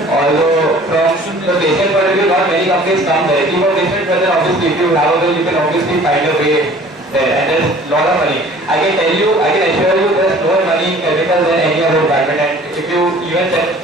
Although from the patient point of view, not many companies come directly for patient, but then obviously if you have a will, you can obviously find a way there. And there's a lot of money. I can assure you there's more money in chemicals than any other department. And if you even check,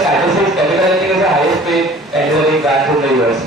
out statistics, chemical engineering is the highest paid engineering branch in the US.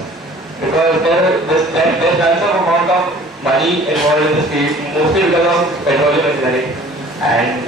Because there's done some amount of money involved in this field, mostly because of petroleum engineering. And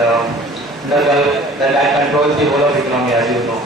that controls the whole of economy, as you know.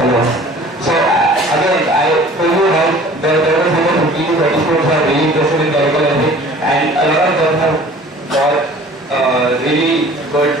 Hello. So again, I told you that there was over 15 to 20 students who are really interested in chemical engineering, and a lot of them have got really good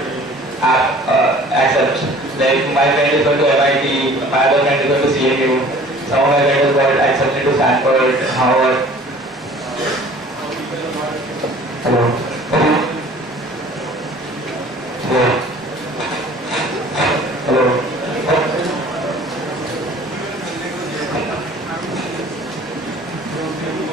accepts. Like my friend is going to MIT, my other friend is going to CMU, some of my friends got accepted to Stanford, Harvard. Hello. Hello.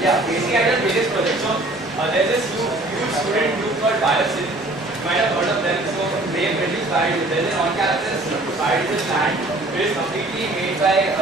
Yeah, basically I done various projects. So there's this huge student group called Biosil. You might have heard of them. So they produce biodiesel. There's an on-campus biodiesel plant which is completely made by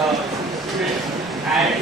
students, and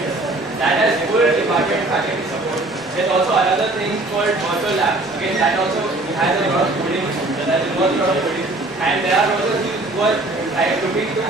that has full department faculty support. There's also another thing called virtual labs. Again, that also has a lot of coding. That involves a lot of coding. And there are also people who are looking to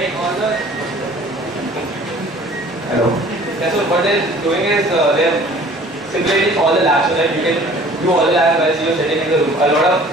make all the. Hello. Yeah, so what they're doing is they're simulating all the labs so that you can do all the labs while you're sitting in the room. A lot of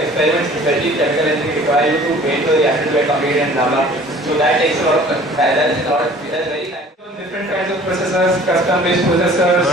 experiments, especially chemical engineering, require you to wait for the reactor to get completed and blah blah. So that takes a lot of time. That's very nice. Different kinds of processors, custom-based processors,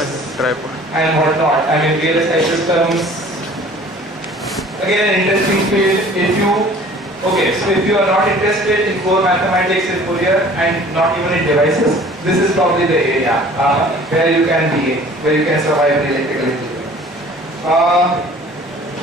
and whatnot. I mean, real estate systems. again an interesting field. If you so if you are not interested in core mathematics in Fourier and not even in devices, this is probably the area where you can be, where you can survive in electrical engineering.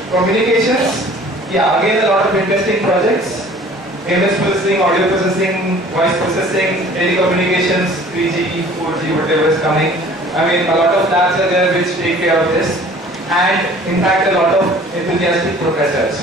Communications, yeah, again a lot of interesting projects. Image processing, audio processing, voice processing, telecommunications, 3G, 4G, whatever is coming. I mean, a lot of labs are there which take care of this, and in fact, a lot of enthusiastic professors.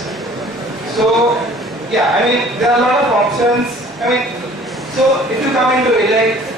So, yeah, I mean, there are a lot of options. I mean, so if you come into elect,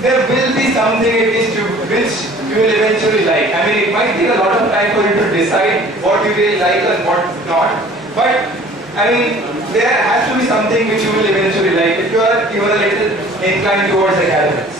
there will be something at least which you will eventually like. I mean, it might take a lot of time for you to decide what you really like and what not. But I mean, there has to be something which you will eventually like if you are even a little inclined towards academics.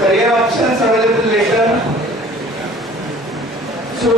Career options available later. So,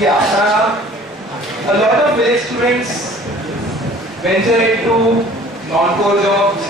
yeah, a lot of village students venture into non-core jobs.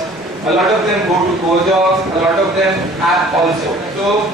A lot of them go to core jobs. A lot of them have also. So,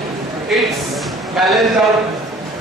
it's balanced out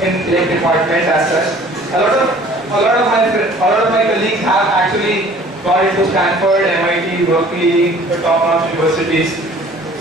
in the department as such. A lot of my colleagues have actually got into Stanford, MIT, Berkeley, the top-notch universities.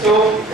So,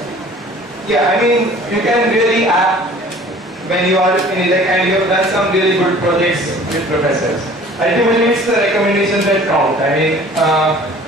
yeah, I mean, you can really when you are in elect and you have done some really good projects with professors. Ultimately, it's the recommendations that count. I mean,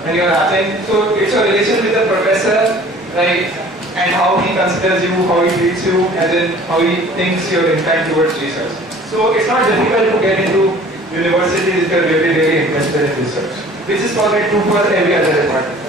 when you are applying, so it's your relation with the professor, right? And how he considers you, how he treats you, and then how he thinks you're inclined towards research. So it's not difficult to get into universities if you're really, really interested in research, which is probably true for every other department.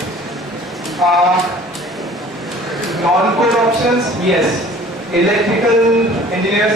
Non-core options, yes. Electrical engineers,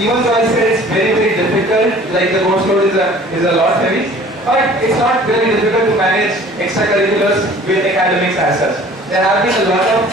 even though I said it's very, very difficult, like the course load is a lot heavy, but it's not very difficult to manage extracurriculars with academics as such. There have been a lot of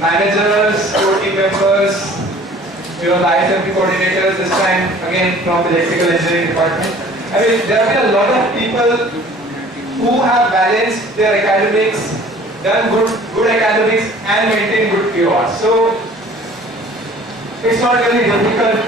managers, core team members, the ISMP coordinators, this time again from the electrical engineering department. I mean, there have been a lot of people who have balanced their academics, done good academics, and maintained good PR. So it's not really difficult.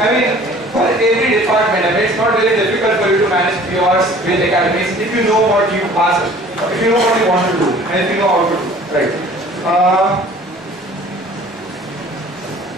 I mean, for every department, I mean, it's not really difficult for you to manage PRs with academics if you know what you ask, if you know what you want to do, and if you know how to do, right?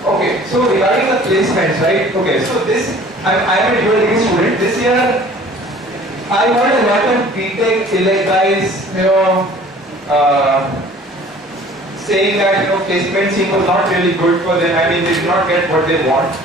Okay, so regarding the placements, right? Okay, so I'm a dual degree student. This year, I heard a lot of BTech elect guys, saying that placement scene was not really good for them. I mean, they did not get what they want.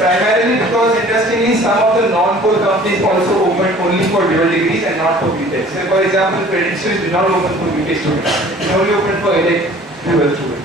Primarily because, interestingly, some of the non-core companies also opened only for dual degrees and not for BTech. So, for example, Credit Suisse did not open for BTech students. It only opened for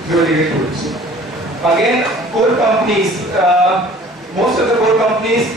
dual degree students. Again, core companies, most of the core companies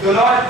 do not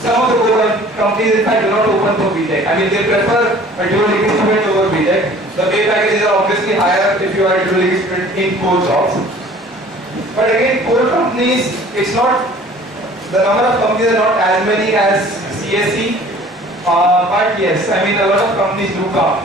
some of the core companies in fact do not open for BTech. I mean, they prefer a dual degree student over BTech. The pay packages are obviously higher if you are a dual degree student in core jobs. But again, core companies, it's not, the number of companies are not as many as CSE. But yes, I mean, a lot of companies do come.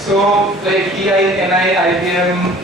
So, like TI, NI, IBM,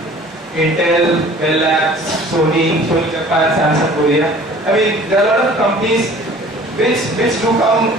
Intel, Bell Labs, Sony Japan, Samsung Korea. I mean, there are a lot of companies which do come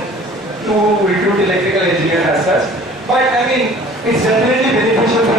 to recruit electrical engineers as such. But I mean, it's definitely beneficial for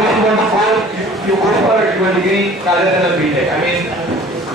you go for a dual degree rather than a BTech. I mean,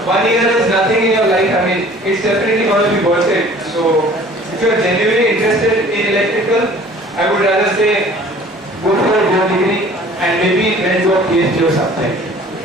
1 year is nothing in your life. I mean, it's definitely going to be worth it. So, if you are genuinely interested in electrical, I would rather say go for a dual degree and maybe then do a PhD or something.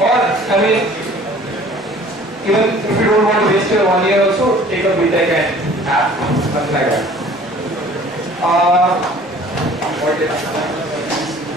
Or, I mean, even if you don't want to waste your 1 year also, take a BTech and something like that.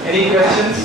Any questions?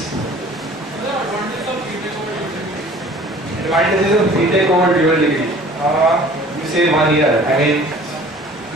Advantages of BTech over dual degree. You say 1 year. I mean,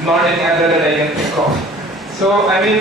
not any other that I can think of. So, I mean,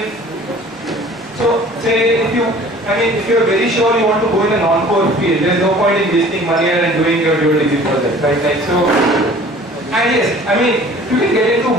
say if you are very sure you want to go in a non-core field, there is no point in wasting 1 year and doing your dual degree project, right? Like so, and yes, I mean, you can get into,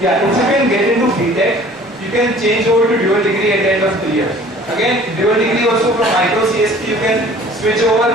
if you can get into BTech, you can change over to dual degree at the end of 3 years. Again, dual degree also from micro CSP, you can switch over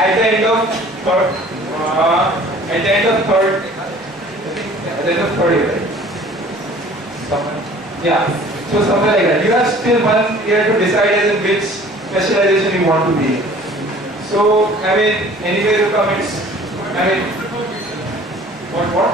at the end of third, at the end of third, at the end of third year, right? Yeah. So somewhere like that. You have still 1 year to decide as in which specialization you want to be in. So I mean, anywhere you come, it's I mean, what?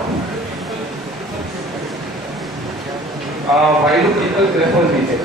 Why do people prefer BTech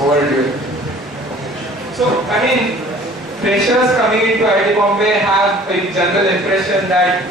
over dual? So I mean, freshers coming into IIT Bombay have a general impression that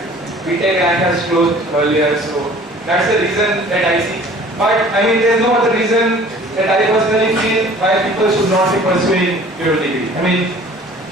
BTech rank has closed earlier. So that's the reason that I see. But I mean, there's no other reason that I personally feel why people should not be pursuing dual degree. I mean,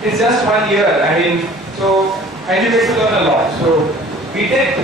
it's just 1 year. I mean, so and you get to learn a lot. So BTech,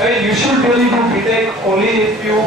I mean, you should really do BTech only if you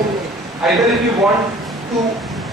either if you want to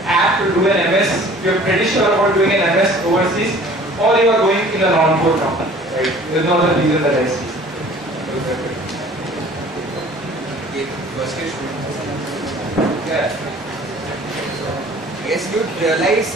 apt to do an MS, you're pretty sure about doing an MS overseas, or you are going in a non-core company. Right? There's no other reason that I see. First question. Yeah. Yes, you realize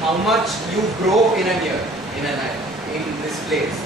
how much you grow in a year, in this place.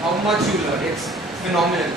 How much you learn. It's phenomenal.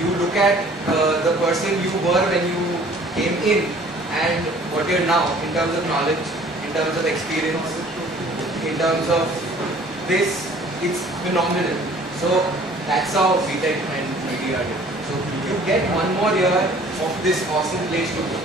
You look at the person you were when you came in and what you're now in terms of knowledge, in terms of experience, in terms of this, it's phenomenal. So that's how BTech and IIT are different. So you get 1 more year of this awesome place to go.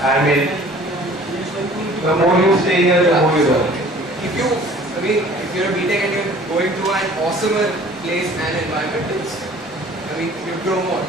I mean, the more you stay here, the more you learn. If you're a BTech and you're going to an awesomer place and environment, you grow more.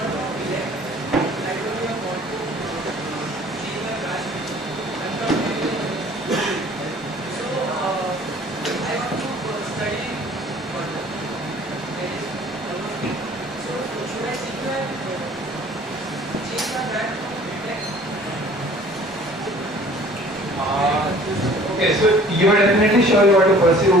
Okay, so you are definitely sure you want to pursue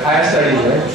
higher studies, right?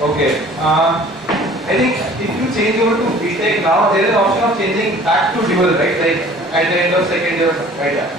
Okay. I think if you change over to BTech now, there is an option of changing back to dual, right? Like at the end of second year, right? Yeah.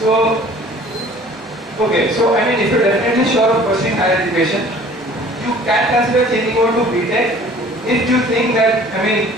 So, okay. So I mean, if you're definitely sure of pursuing higher education, you can consider changing over to BTech if you think that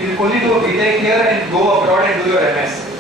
you only do a BTech here and go abroad and do your MS.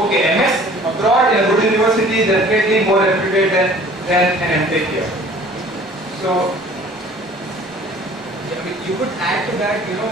Okay, MS abroad in a good university is definitely more reputed than an MTech here. So, You could add to that, your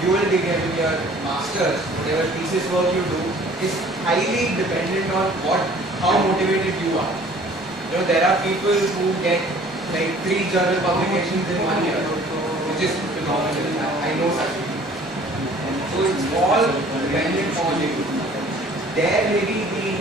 dual degree, your master's, whatever thesis work you do, is highly dependent on how motivated you are. There are people who get like 3 journal publications in 1 year, which is phenomenal. I know such people. So it's all dependent on you. There maybe the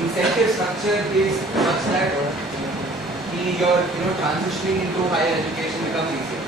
incentive structure is such that your transitioning into higher education becomes easier.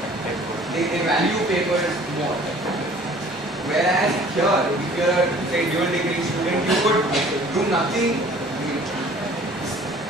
They value papers more. Whereas here, if you're a say dual degree student, you could do nothing.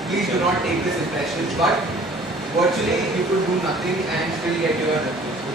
Please do not take this impression, but virtually you could do nothing and still get your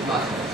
master's.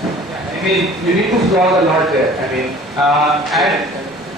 you need to slog a lot there. And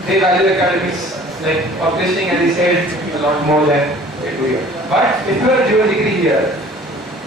they value academics like publishing, as he said, a lot more than they do here. But if you are a dual degree here,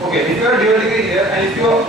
okay, if you are a dual degree here, and if you're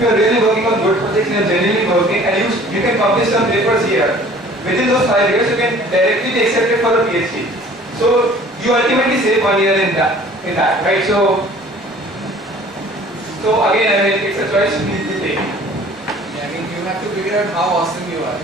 really working on good projects, and you're genuinely working, and you can publish some papers here, within those 5 years, you can directly be accepted for a PhD. So you ultimately save 1 year in that, right? So again, it's a choice you need to take. You have to figure out how awesome you are.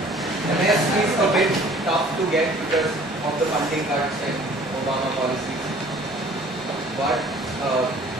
MS is a bit tough to get because of the funding cuts and Obama policies. But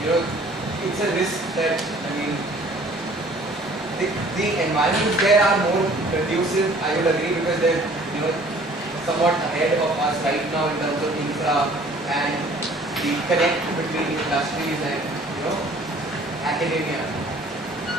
it's a risk that the environments there are more conducive. I would agree because they're somewhat ahead of us right now in terms of infra and the connect between industries and academia.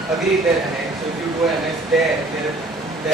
Agreed, they're ahead. So if you do MS there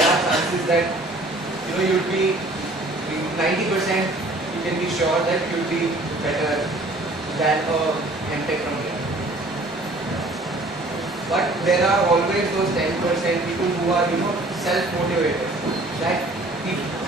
are chances that you'd be 90%. You can be sure that you'll be better than a MTech from here. But there are always those 10% people who are self-motivated. That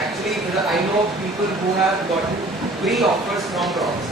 actually I know people who have gotten to free offers from Crocs.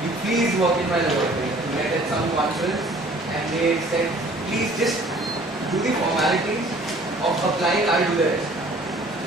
You please work in my laboratory. We met at some conference and they said, please just do the formalities of applying, I'll do the rest.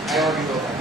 I want you to apply.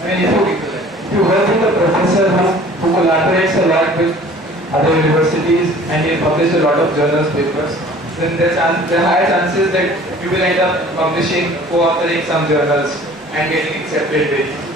I mean, if you work with a professor who collaborates a lot with other universities and he publishes a lot of journals papers, then there are higher chances that you will end up publishing, co-authoring some journals and getting accepted with.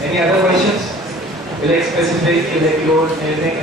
Any other questions? Elect specific, elect load, anything?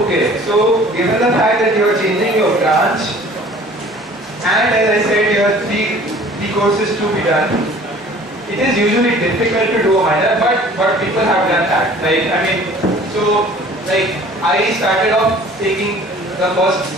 Okay, so given the fact that you are changing your branch, and as I said, you have three courses to be done, it is usually difficult to do a minor, but people have done that. Like, I mean, so like I started off taking the first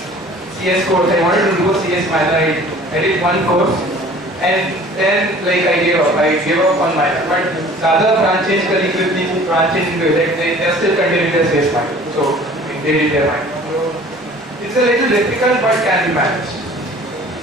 CS course. I wanted to do a CS minor. I did one course, and then like I gave up. I gave up on minor. But the other branches, colleagues with me who branches into elect, they are still continuing their CS minor. So they did their minor. So it's a little difficult, but can be managed.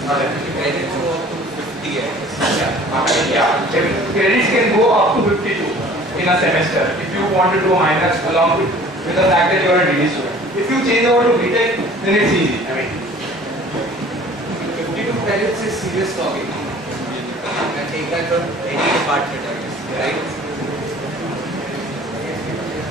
Not difficult. Credits go up to 50, I guess. Yeah. Credits can go up to 52 in a semester if you want to do a minor along with the fact that you are a degree student. If you change over to BTech, then it's easy. I mean, 52 credits is serious talking. You can take that from any department, I guess, right?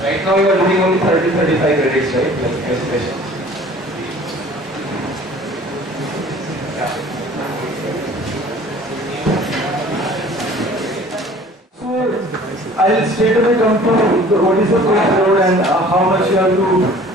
right now you are doing only 30-35 credits, right? Like especially. Yeah. I'll straight away come to what is the course load and how much you have to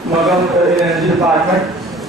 mug up in energy department.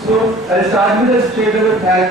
So I'll start with a straight away fact.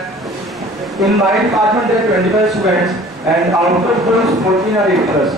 In my department there are 25 students and out of those 14 are 8 plus.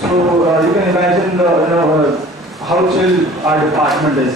So you can imagine how chill our department is.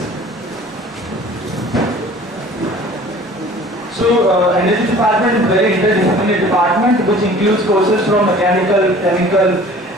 So energy department is a very interdisciplinary department which includes courses from mechanical, chemical,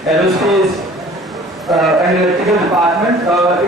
aerospace, and electrical department.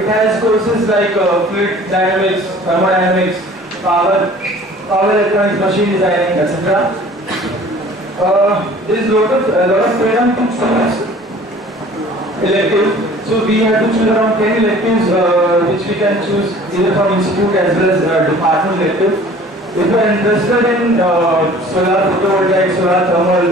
It has courses like fluid dynamics, thermodynamics, power electronics, machine designing, etc. There is a lot of freedom to choose electives. So we have to choose around 10 electives which we can choose either from institute as well as department elective. If you are interested in solar photovoltaic, solar thermal,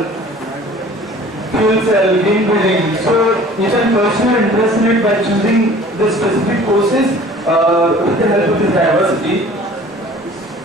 fuel cell, green building, so you can pursue your interest in it by choosing the specific courses with the help of this diversity.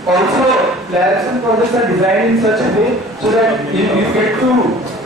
Also, labs and projects are designed in such a way so that you get to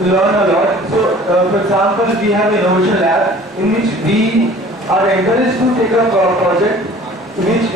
learn a lot. So, for example, we have an innovation lab in which we are encouraged to take up a project which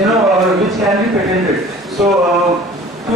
can be patented. So, 2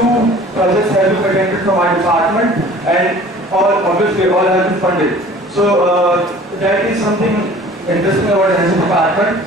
projects have been patented from our department, and obviously all have been funded. So that is something interesting about energy department.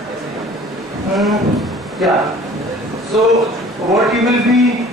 Yeah. So what you will be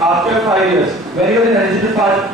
after 5 years when you are in energy department?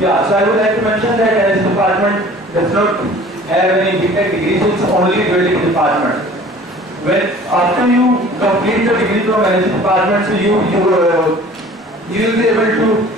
Yeah. So I would like to mention that energy department does not have any BTech degrees. It's only building department. When after you complete the degree from energy department, so you will be able to.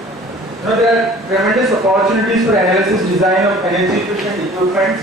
There are tremendous opportunities for analysis, design of energy efficient equipment,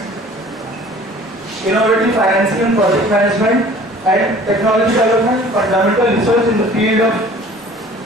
innovative financing and project management, and technology development, fundamental research in the field of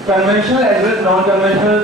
conventional as well as non-conventional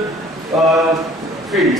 field.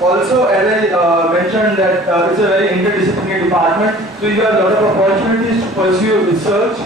Also, as I mentioned that it's a very interdisciplinary department, so you have a lot of opportunities to pursue research.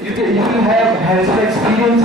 You will have hands-on experience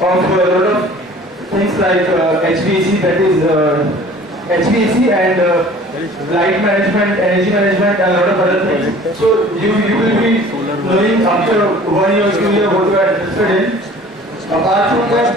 of a lot of things like HVAC, that is HVAC and light management, energy management, and a lot of other things. So you will be knowing after 1 year, 2 years what you are interested in. Apart from that,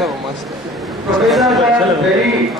professors are very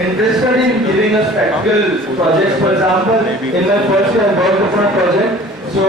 interested in giving us practical projects. For example, in my first year I worked on a project. So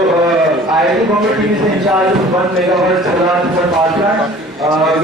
IIT Bombay team is in charge of 1 megawatt solar power plant,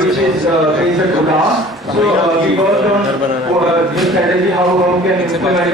which is based at Gurgaon. So we worked on this strategy, how we can implement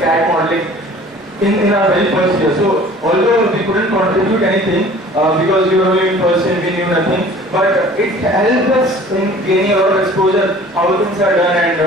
CAD modeling in our very first year. So although we couldn't contribute anything, because we were only in first year, we knew nothing. But it helped us in gaining a lot of exposure, how things are done, and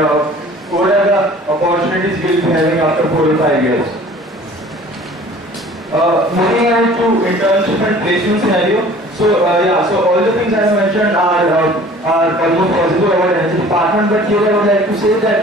what are the opportunities we'll be having after 4 or 5 years. Moving on to internship and placement scenario. So so all the things I mentioned are almost possible about energy department, but here I would like to say that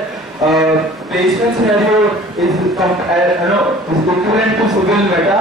placement scenario is equivalent to civil meta.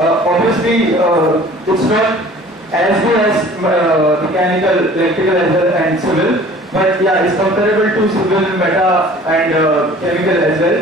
Obviously, it's not as good as mechanical, electrical as well and civil, but yeah, it's comparable to civil meta and chemical as well.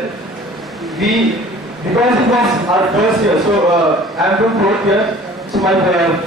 Because it was our first year, so I'm from 4th year, so my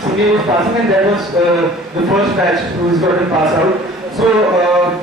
senior was passing and that was the first batch who is going to pass out. So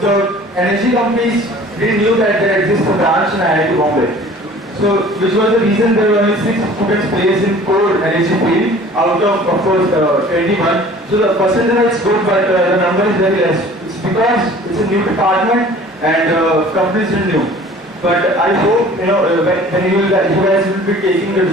the energy companies didn't knew that there exists a branch in IIT Bombay. So which was the reason there were only 6 students placed in core energy field out of course 21. So the percentage is good, but the number is very less. It's because it's a new department and companies didn't know. But I hope when you guys will be taking the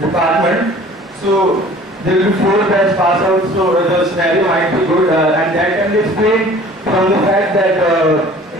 department, so there will be 4 batch pass out, so the scenario might be good, and that can be explained from the fact that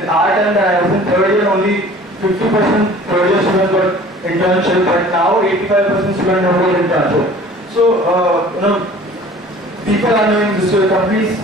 in our time that I was in 3rd year, only 50% 3rd year students got internship, but now 85% students have got internship. So people are knowing this, so companies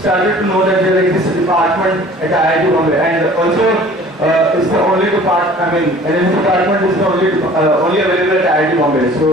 started to know that there exists a department at IIT Bombay, and also it's the only department, energy department is the only available at IIT Bombay. So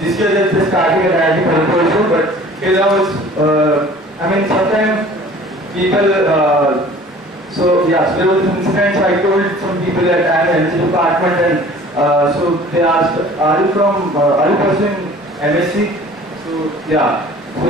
this year they're just starting at IIT Kharagpur also, but till now sometimes people, so there was an incident, so I told some people that I am in energy department, and so they asked, are you pursuing MSc? So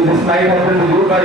this might happen to you, but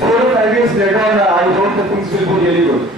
4 or 5 years later, I hope the things will be really good.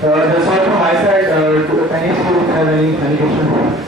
That's all from my side. Thank you for having any questions.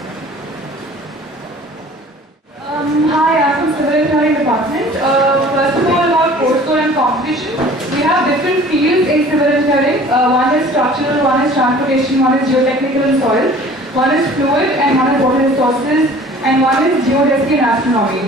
Hi, I'm from Civil Engineering Department. First of all, about course load and competition. We have different fields in civil engineering. One is structural, one is transportation, one is geotechnical and soil, one is fluid, and one is water resources, and one is geodesy and astronomy.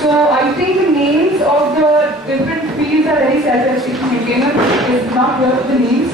So I think the names of the different fields are very self-explanatory. It's not worth the names.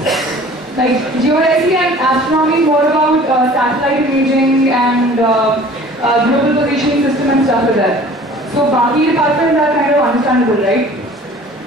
Like geodesy and astronomy is more about satellite imaging and global positioning system and stuff like that. So Baki departments are kind of understandable, right?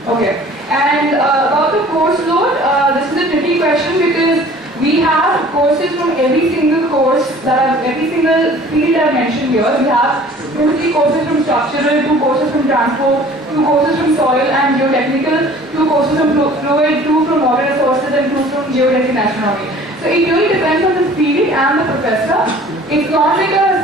Okay. And about the course load, this is a tricky question because we have courses from every single course every single field I've mentioned here. We have 2-3 courses from structural, 2 courses from transport, 2 courses from soil and geotechnical, 2 courses from fluid, 2 from water resources, and 2 from geodesy and astronomy. So it really depends on the field and the professor. It's not like a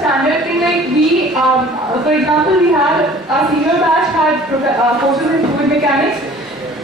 standard thing like we, for example, we had our senior batch had courses in fluid mechanics,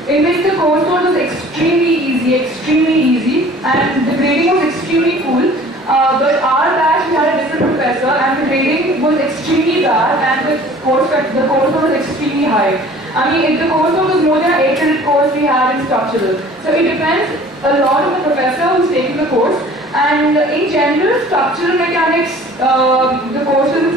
in which the course load was extremely easy, and the grading was extremely cool. But our batch, we had a different professor, and the grading was extremely bad, and the course load was extremely high. I mean, if the course load was more than an 8 credit course we had in structural. So it depends a lot on the professor who's taking the course. And in general, structural mechanics, the courses in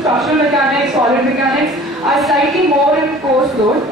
structural mechanics, solid mechanics are slightly more in course load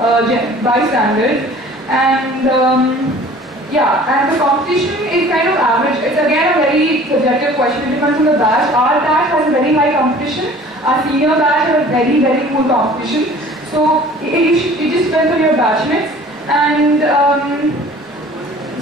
by standards. And and the competition is kind of average. It's again a very subjective question. It depends on the batch. Our batch has a very high competition. Our senior batch has a very cool competition. So it just depends on your batchmates. And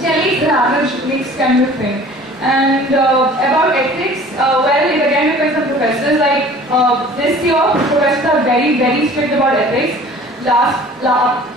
generally it's an average mix kind of thing. And about ethics, well, it again depends on professors. Like this year, professors are very strict about ethics.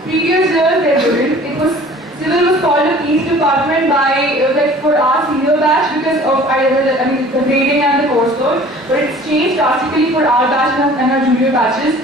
Previous years they wouldn't. Civil was called a peace department by for our senior batch because of the grading and the course load. But it's changed drastically for our batch and our junior batches.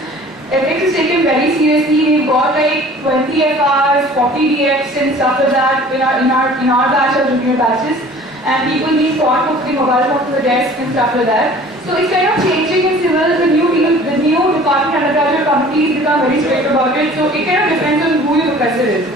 Ethics is taken very seriously. We've got like 20 FRs, 40 DX and stuff like that in our batch or junior batches. And people being caught for putting mobile phones on the desk and stuff like that. So it's kind of changing in civil. The new department undergraduate committees become very strict about it. So it kind of depends on who your professor is.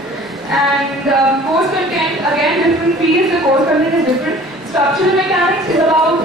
And course content, again, different fields. The course content is different. Structural mechanics is about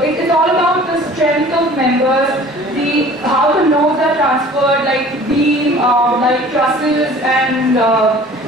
it's all about the strength of members, how the loads are transferred, like beam, like trusses, and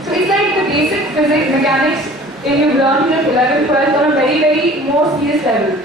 so it's like the basic physics, mechanics you've learned in 11th, 12th on a very more serious level.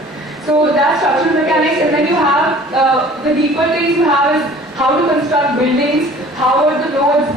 So that's structural mechanics, and then you have the deeper things you have is how to construct buildings, how are the loads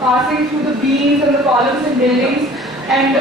passing through the beams and the columns in buildings, and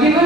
given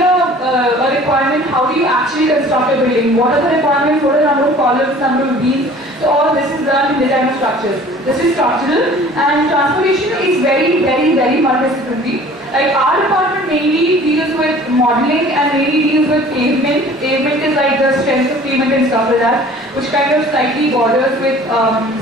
a requirement, how do you actually construct a building? What are the requirements? What are the number of columns, number of beams? So all this is done in design of structures. This is structural, and transportation is very multidisciplinary. Like our department mainly deals with modeling and mainly deals with pavement. Pavement is like the strength of pavement and stuff like that, which kind of slightly borders with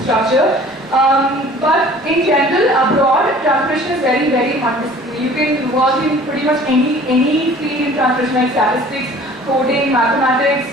structure. But in general, abroad, transportation is very multidisciplinary. You can work in pretty much any field in transportation, like statistics, coding, mathematics,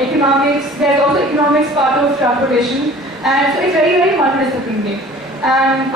economics. There's also economics part of transportation, and so it's very multidisciplinary. And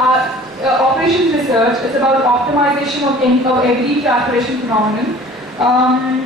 operations research is about optimization of every transportation phenomenon.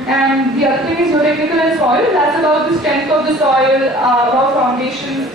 And the other thing is geotechnical and soil. That's about the strength of the soil, about foundations,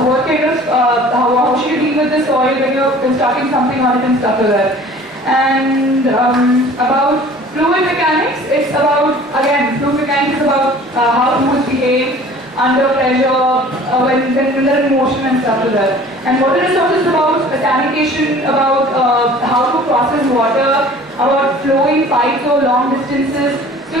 what kind of how should you deal with the soil when you're constructing something on it and stuff like that. And about fluid mechanics, it's about, again, fluid mechanics is about how fluids behave under pressure, when they're in motion and stuff like that. And water resources is about sanitation, about how to process water, about flowing pipes over long distances. So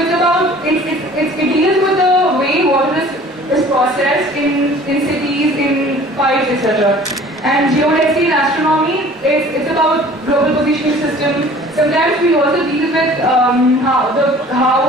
it's about, it deals with the way water is processed in cities, in pipes, etc. And geodesy and astronomy, it's about global positioning system. Sometimes we also deal with how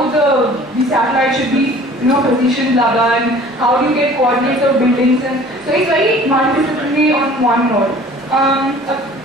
the satellite should be positioned, blah blah, and how do you get coordinates of buildings, and so it's very multidisciplinary on one note.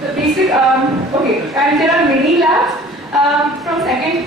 The basic okay, and there are many labs. From second and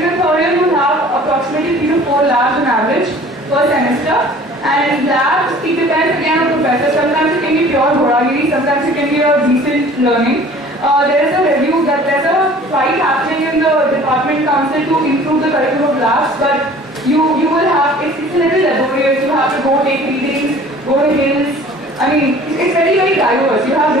third year you have approximately 3 to 4 labs on average per semester. And labs, it depends again on professor. Sometimes it can be pure Ghodagiri, sometimes it can be a decent learning. There is a review that there's a fight happening in the department council to improve the curriculum of labs, but you will have, it's a little laborious. You have to go take readings, go to hills. I mean, it's very diverse. You have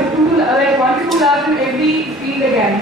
like 1 to 2 labs in every field again.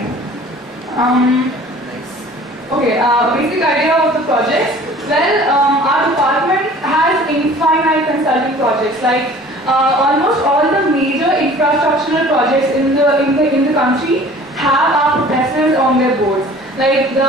Okay, basic idea of the projects. Well, our department has infinite consulting projects. Like almost all the major infrastructural projects in the country have our professors on their boards. Like the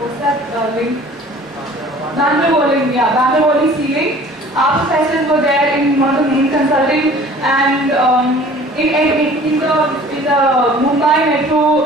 what's that link? Bangalore ceiling. Our professors were there in one of the main consulting, and in the Mumbai metro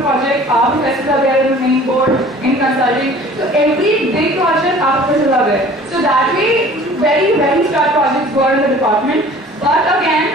project, our professors are there in the main board in consulting. So every big project, our professors are there. So that way, very star projects were in the department. But again,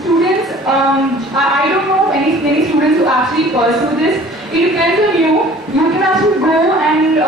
students, I don't know many students who actually pursue this. It depends on you. You can actually go and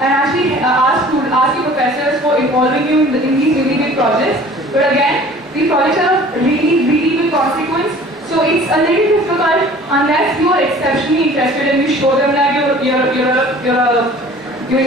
actually ask your professors for involving you in these really big projects. But again, these projects are really big consequence. So it's a little difficult unless you are exceptionally interested and you show them that you're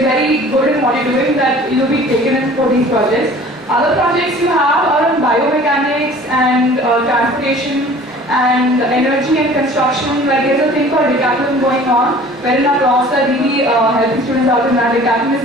very good in what you're doing, that you'll be taken in for these projects. Other projects you have are on biomechanics and transportation and energy and construction. Like there's a thing called decathlon going on, wherein our profs are really helping students out in that. Decathlon is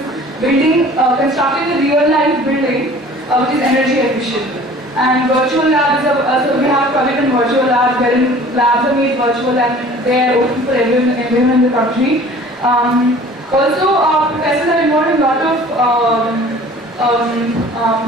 constructing a real life building which is energy efficient. And virtual labs, so we have a project in virtual labs wherein labs are made virtual and they are open for everyone in the country. Also, professors are involved in a lot of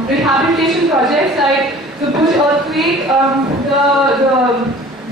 rehabilitation projects, like the Bhuj earthquake,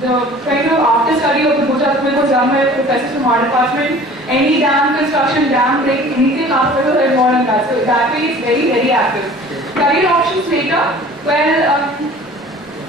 the kind of after study of the Bhuj earthquake was done by professors from our department. Any dam construction, dam break, anything after are involved in that. So that way it's very active. Career options later. Well,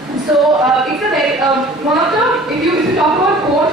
it's a very one of the, if you talk about core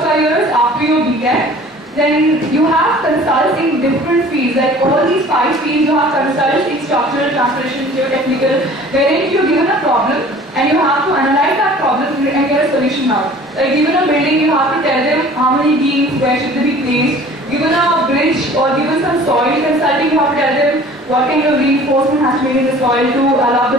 careers after your BTech, then you have consults in different fields. Like all these 5 fields, you have consults in structural, transportation, geotechnical, wherein you're given a problem and you have to analyze that problem and get a solution out. Like given a building, you have to tell them how many beams, where should they be placed. Given a bridge or given some soil consulting, you have to tell them what kind of reinforcement has to be in the soil to allow the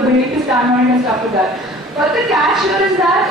building to stand on it and stuff like that. But the catch here is that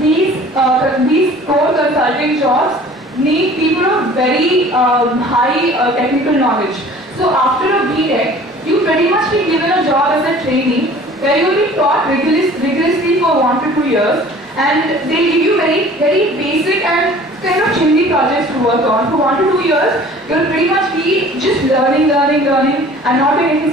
these core consulting jobs need people of very high technical knowledge. So after a BTech, you pretty much be given a job as a trainee where you will be taught rigorously for 1 to 2 years, and they give you very basic and kind of chimney projects to work on. For 1 to 2 years, you'll pretty much be just learning and not doing anything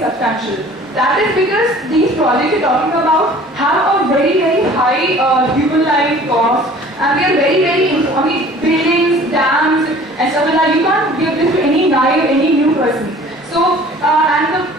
substantial. That is because these projects you're talking about have a very high human life cost, and they are very buildings, dams, and stuff like that. You can't give this to any new person. So,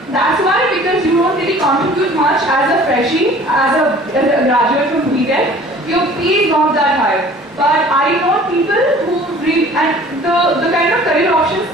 that's why, because you don't really contribute much as a freshie, as a graduate from BTech, your pay is not that high. But I know people who and the kind of career options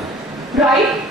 right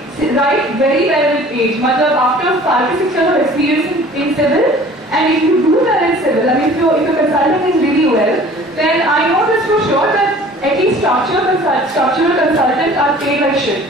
very well with age. After 5 to 6 years of experience in civil, and if you do well in civil, I mean if your consulting is really well, then I know this for sure that at least structural consultants are paid like shit.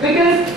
Because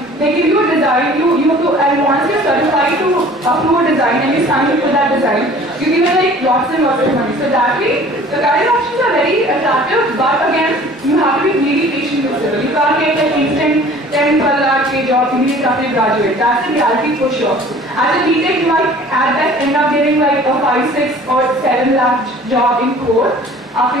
they give you a design, you have to, and once you're certified to approve a design and you sign up for that design, you give it like lots and lots of money. So that way, the career options are very attractive, but again, you have to be really patient with civil. You can't get an instant 10, 12 lakh pay job immediately after you graduate. That's the reality for sure. As a BTech, you might at best end up getting like a 5, 6 or 7 lakh job in core after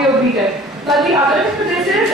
your BTech. But the other thing to this is,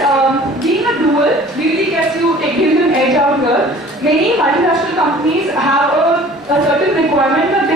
being a dual really gives you an edge out here. Many multinational companies have a certain requirement that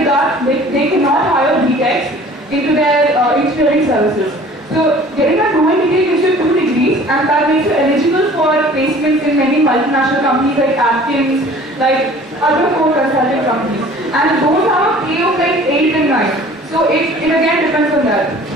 they cannot hire BTechs into their engineering services. So getting a dual degree gives you 2 degrees, and that makes you eligible for placements in many multinational companies like Atkins, like other core consulting companies. And those have a pay of like 8 and 9. So it again depends on that.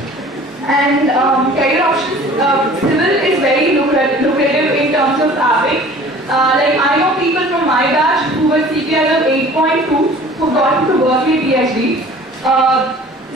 And career options, civil is very lucrative in terms of APIC. Like I know people from my batch who were CPI of 8.2 who got into Berkeley PhD.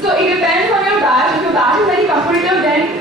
So it depends on your batch. If your batch is very competitive, then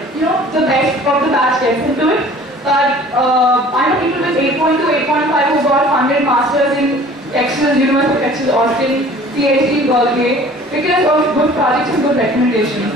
the best of the batch gets into it. But I know people with 8.2, 8.5 who got funded masters in Texas, University of Texas, Austin, PhD in Berkeley, because of good projects and good recommendations.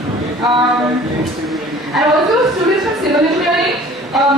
And also students from civil engineering,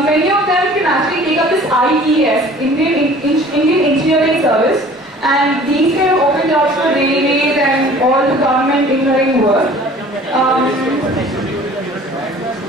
many of them can actually take up this IES, Indian Engineering Service, and these kind of open jobs for railways and all the government engineering work.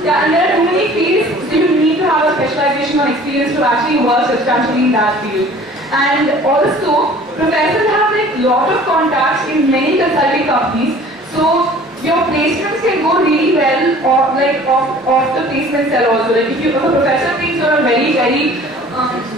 Yeah, and there are too many fields, so you need to have a specialization or experience to actually work substantially in that field. And also, professors have like lot of contacts in many consulting companies, so your placements can go really well or like off the placement cell also. Like if a professor thinks you're a very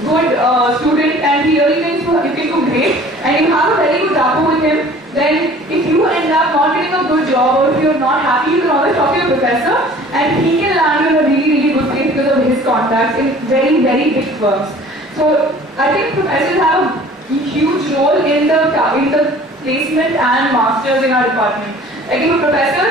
good student and he really thinks you can do great and you have a very good rapport with him, then if you end up not getting a good job or if you're not happy, you can always talk to your professor and he can land you in a really good place because of his contacts in very big firms. So I think professors have a huge role in the placement and masters in our department. Like if a professor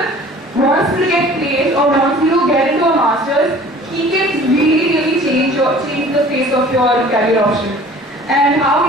wants you to get placed or wants you to get into a master's, he can really change the face of your career option. And how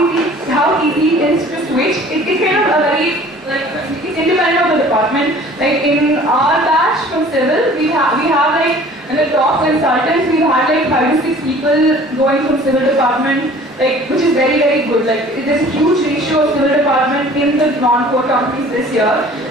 easy it is to switch. It's kind of a very it's independent of the department. Like in our batch from civil, we have like in the top consultants we've had like 5 to 6 people going from civil department, like which is very good. Like there's a huge ratio of civil department in the non-core companies this year,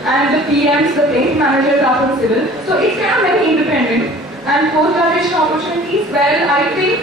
and the PMs, the place managers are from civil. So it's kind of very independent. And post-graduation opportunities, well, I think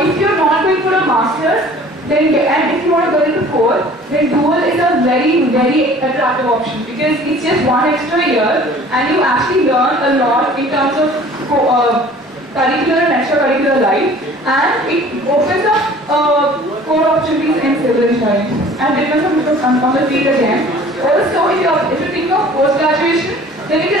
if you're not going for a master's, then and if you want to go into core, then dual is a very attractive option because it's just 1 extra year and you actually learn a lot in terms of curricular and extracurricular life, and it opens up core opportunities in civil engineering and depends on the field again. Also, if you think of post-graduation, then you can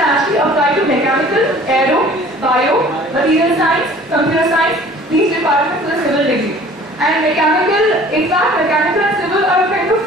actually apply to mechanical, aero, bio, material science, computer science, these departments with a civil degree. And mechanical, in fact, mechanical and civil are kind of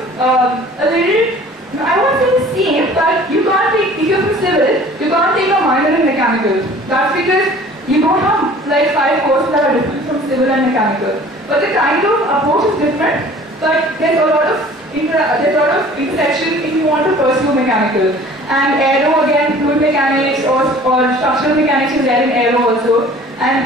a little, I won't say the same, but you can't take, if you're from civil, you can't take a minor in mechanical. That's because you don't have like 5 courses that are different from civil and mechanical. But the kind of approach is different, but there's a lot of there's a lot of intersection if you want to pursue mechanical. And aero again, fluid mechanics or structural mechanics is there in aero also, and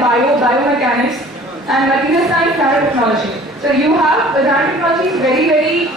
biomechanics, and material science, nanotechnology. So you have nanotechnology is very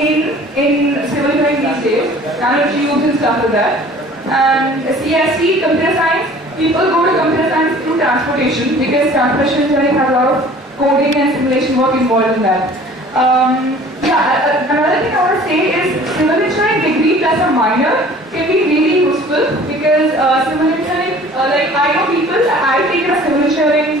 in civil engineering these days, nanotubes and stuff like that. And CSC, computer science, people go to computer science through transportation because transportation engineering has a lot of coding and simulation work involved in that. Another thing I want to say is civil engineering degree plus a minor can be really useful because civil engineering, like I know people, I take a civil engineering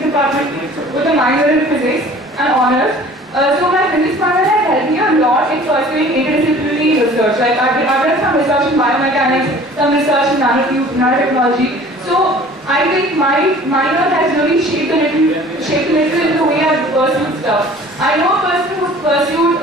department with a minor in physics and honors. So my physics minor has helped me a lot in pursuing interdisciplinary research. Like I've done some research in biomechanics, some research in nanotechnology. So I think my minor has really shaped a little in the way I've pursued stuff. I know a person who pursued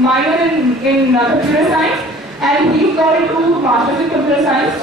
minor in computer science, and he got into masters in computer science,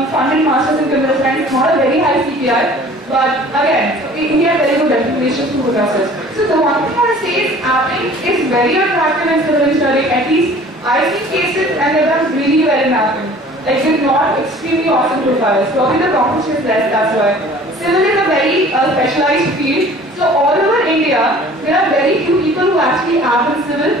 funded masters in computer science, not a very high CPI. But again, he had very good recommendations from professors. So the one thing I want to say is mapping is very attractive in civil engineering. At least I've seen cases and they've done really well in mapping. Like they're not extremely awesome profiles. Probably the competition is less, that's why. Civil is a very specialized field. So all over India, there are very few people who actually have in civil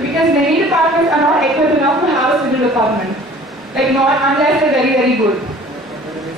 because many departments are not equipped enough to have a civil department. Like not unless they're very good.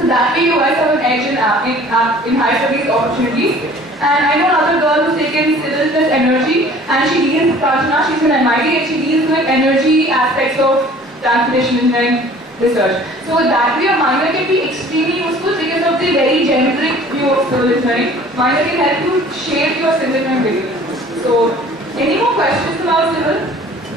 So that way you guys have an edge in high studies opportunities. And I know another girl who's taken civil plus energy, and she deals, Prajna, she's in MIT, and she deals with energy aspects of transportation engineering research. So that way a minor can be extremely useful because of the very generic view of civil engineering. Minor can help you shape your civil engineering degree. So, any more questions about civil?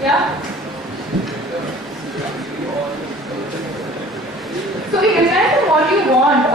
Yeah? So it depends on what you want.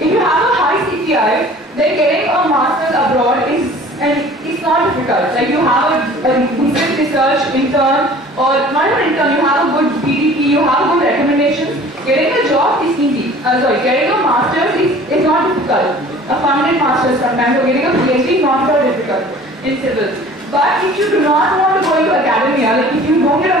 If you have a high CPI, then getting a master's abroad it's not difficult. Like you have a decent research intern, or not even intern, you have a good PDP, you have good recommendations. Getting a job is easy. Getting a master's is not difficult. A funded master's sometimes, or getting a PhD is not so difficult in civil. But if you do not want to go into academia, like if you don't get a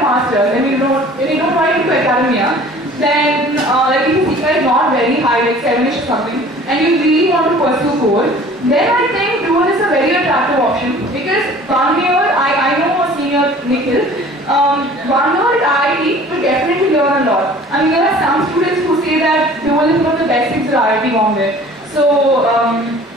master's and you don't want to into academia, then like if the CPI is not very high, like 7ish or something, and you really want to pursue core, then I think dual is a very attractive option because 1 year, I know a senior Nikhil, 1 year at IIT will definitely learn a lot. I mean, there are some students who say that dual is one of the best things at IIT Bombay. So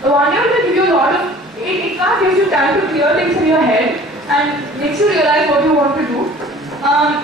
1 year will give you a lot of, it can't give you time to clear things in your head and makes you realize what you want to do.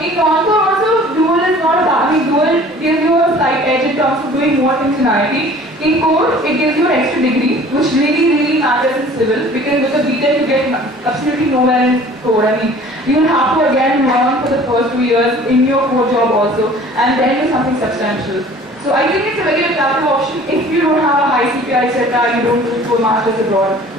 In Concord also, dual is not a bad. Dual gives you a slight edge in terms of doing more things in IIT. In core, it gives you an extra degree, which really matters in civil because with a BTech you get absolutely nowhere in core. I mean, you will have to again learn for the first 2 years in your core job also, and then do something substantial. So I think it's a very attractive option if you don't have a high CPI etc. You don't do 4 masters abroad.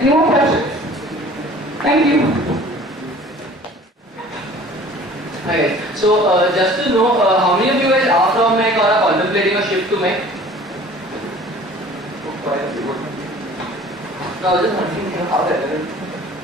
Any more questions? Thank you. Okay, so just to know, how many of you guys are from MEC or are contemplating a shift to MEC? No, I was just wondering how relevant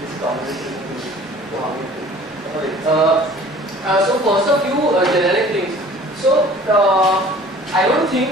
this conversation is to how many people. Okay. So first a few generic things. So I don't think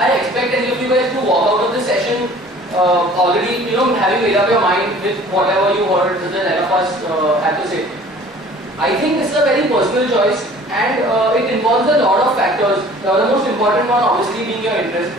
I expect any of you guys to walk out of this session already, having made up your mind with whatever you heard the none of us had to say. I think this is a very personal choice and it involves a lot of factors. The most important one obviously being your interest.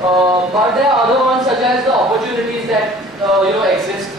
But there are other ones such as the opportunities that exist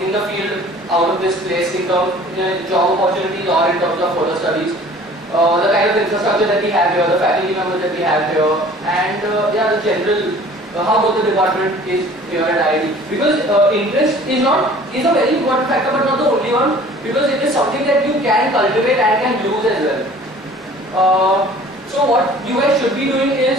in the field out of this place in terms of job opportunities or in terms of further studies. The kind of infrastructure that we have here, the faculty members that we have here, and the general how good the department is here at IIT. Because interest is a very important factor, but not the only one. Because it is something that you can cultivate and can use as well. So what you guys should be doing is,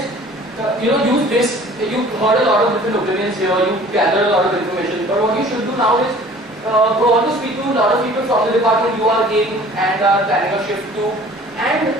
use this. You heard a lot of different opinions here. You gathered a lot of information. But what you should do now is go on to speak to a lot of people from the department you are in and are planning a shift to, and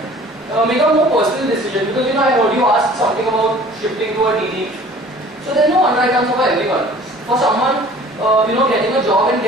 make a more personal decision. Because I heard you ask something about shifting to a DD. So there's no one right answer for everyone. For someone, getting a job and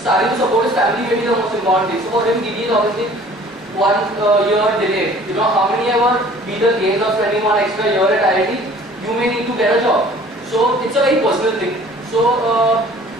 starting to support his family may be the most important thing. So for him, DD is obviously 1 year delayed. How many ever be the gains of spending 1 extra year at IIT, you may need to get a job. So it's a very personal thing. So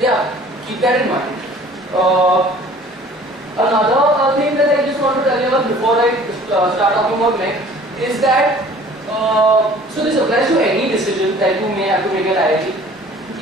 yeah, keep that in mind. Another thing that I just want to tell you about before I start talking about MEC is that so this applies to any decision that you may have to make at IIT,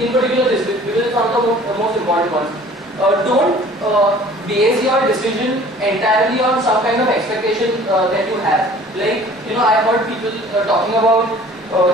in particular this, because it's one of the most important ones. Don't base your decision entirely on some kind of expectation that you have. Like, I've heard people talking about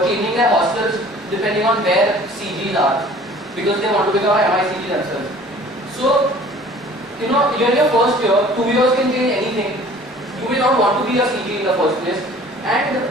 changing their hostels depending on where CGs are, because they want to become an MICG themselves. So, you're in your first year, 2 years can change anything. You may not want to be a CG in the first place, and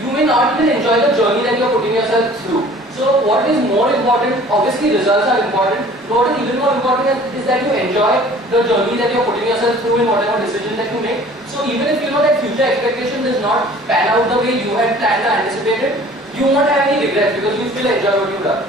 you may not even enjoy the journey that you're putting yourself through. So what is more important, obviously results are important, but what is even more important is that you enjoy the journey that you're putting yourself through in whatever decision that you make. So even if you know that future expectation does not pan out the way you had planned or anticipated, you won't have any regrets because you still enjoy what you've done.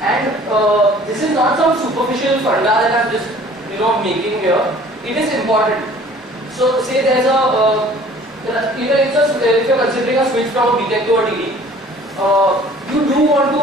And this is not some superficial funda that I'm just making here. It is important. So say there's a if you're considering a switch from a BTech to a DD, you do want to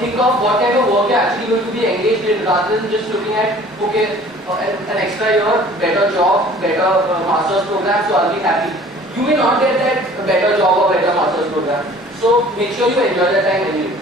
think of what kind of work you're actually going to be engaged in, rather than just looking at, okay, an extra year, better job, better master's program, so I'll be happy. You may not get that better job or better master's program. So make sure you enjoy that time anyway.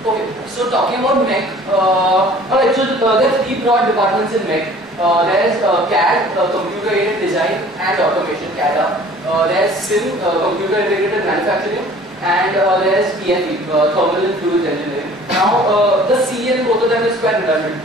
Okay, so talking about MEC, alright, so there are 3 broad departments in MEC. There's CAD, Computer Aided Design and Automation, CADA. There's SIM, Computer Integrated Manufacturing, and there's TFE, Thermal and Fluids Engineering. Now, the C in both of them is quite redundant.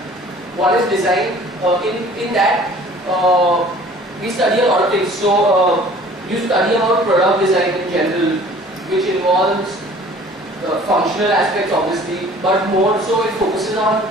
One is design. In that, we study a lot of things. So, you study about product design in general, which involves functional aspects obviously, but more so it focuses on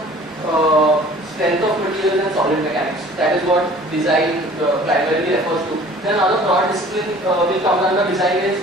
strength of materials and solid mechanics. That is what design primarily refers to. Then another broad discipline which comes under design is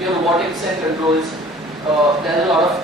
your robotics and controls. There's a lot of,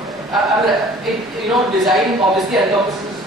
design obviously encompasses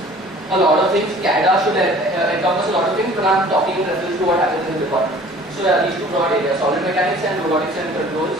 a lot of things. CADA should encompass a lot of things, but I'm talking in reference to what happens in the department. So yeah, these 2 broad areas, solid mechanics and robotics and controls.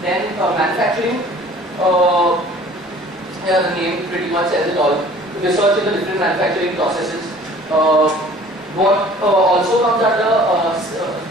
Then manufacturing, yeah, the name pretty much says it all. Research in the different manufacturing processes. What also comes under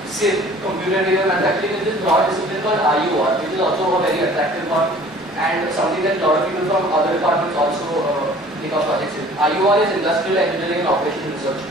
SIM, computer aided manufacturing, is this broad discipline called IUR, which is also a very attractive one and something that a lot of people from other departments also take up projects in. IUR is Industrial Engineering and Operations Research.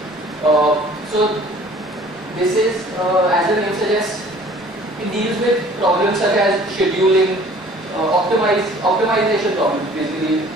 So this is, as the name suggests, it deals with problems such as scheduling, optimization problems, basically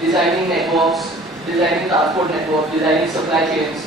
designing networks, designing transport networks, designing supply chains,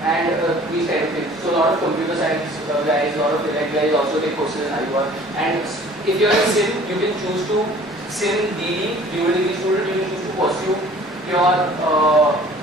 and these kind of things. So a lot of computer science guys, a lot of elect guys also take courses in IUR. And if you're a SIM, you can choose to SIM DD, dual degree student, you can choose to pursue your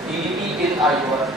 DDP in IUR.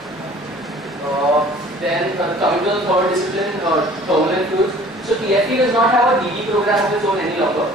Then coming to the third discipline, thermal and fluids. So TFE does not have a DD program of its own any longer.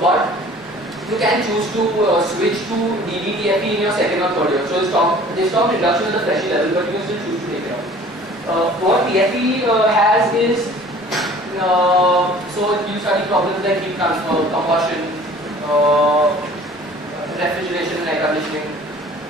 But you can choose to switch to DD TFE in your second or third year. So they stopped induction at the freshie level, but you can still choose to take it out. What TFE has is, so you study problems like heat transfer, combustion, refrigeration and air conditioning.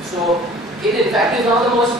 So it in fact is one of the most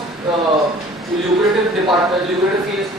lucrative fields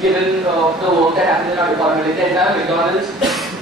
given the work that happens in our department. Like the entire McDonald's,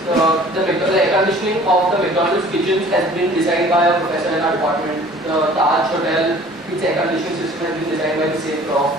the air conditioning of the McDonald's kitchens has been designed by a professor in our department. The Taj Hotel, its air conditioning system has been designed by the same prof.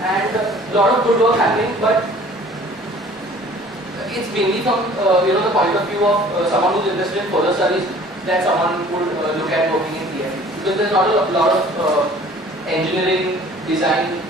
And a lot of good work happening, but it's mainly from the point of view of someone who's interested in further studies that someone would look at working in TFE, because there's not a lot of engineering design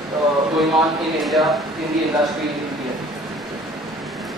going on in India in the industry in TFE.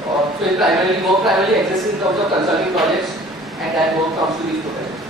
So it primarily exists in terms of consulting projects, and that work comes to these professors.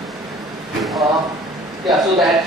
Yeah, so that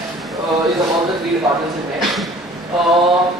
is about the 3 departments in MEC.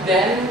Then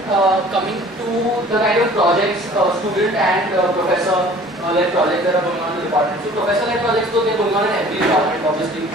coming to the kind of projects, student and professor-led projects that are going on in the department. So professor-led projects, though they're going on in every department, obviously,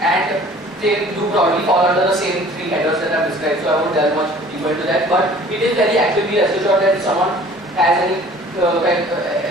and they do broadly fall under the same three headers that I've described. So I won't delve much deeper into that. But it is very actively assured that if someone has any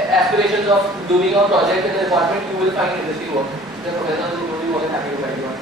aspirations of doing a project in the department, you will find interesting work. The professors will be more than happy to guide you on.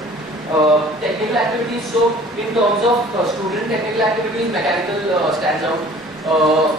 Technical activities, so in terms of student technical activities, mechanical stands out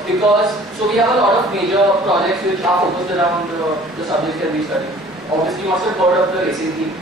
because so we have a lot of major projects which are focused around the subjects that we study. Obviously, you must have heard of the racing team.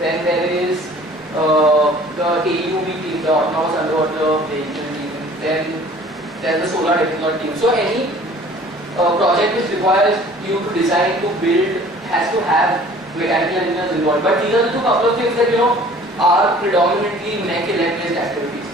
Then there is the AUV team, the autonomous underwater vehicle team. Then there's the solar technical team. So any project which requires you to design, to build, has to have mechanical engineers involved. But these are the two couple of things that are predominantly mech-based activities.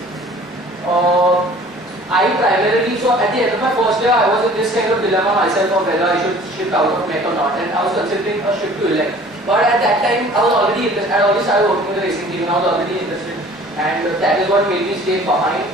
I primarily, so at the end of my first year, I was in this kind of dilemma myself of whether I should shift out of mech or not, and I was considering a shift to elect. But at that time, I was already interested. I already started working with the racing team, and I was already interested, and that is what made me stay behind.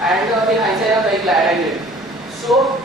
And in hindsight, I'm very glad I did. So,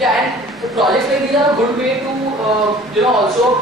yeah, and projects like these are a good way to, also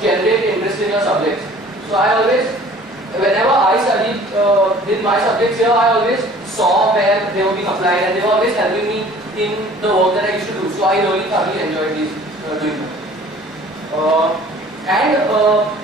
generate interest in your subjects. So I always, whenever I studied with my subjects here, I always saw where they were being applied, and they were always helping me in the work that I used to do. So I really thoroughly enjoyed these doing them. And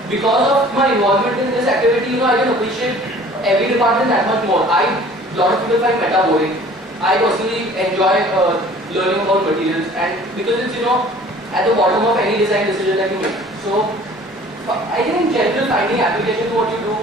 because of my involvement in this activity, I can appreciate every department that much more. A lot of people find meta boring. I personally enjoy learning about materials, and because it's at the bottom of any design decision that you make. So I think in general finding application to what you do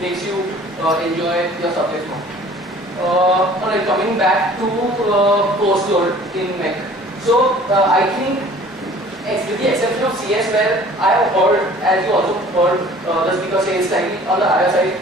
makes you enjoy your subject more. Alright, coming back to course load in mech. So I think with the exception of CS, where I have heard, as you also heard the speaker say, slightly on the higher side,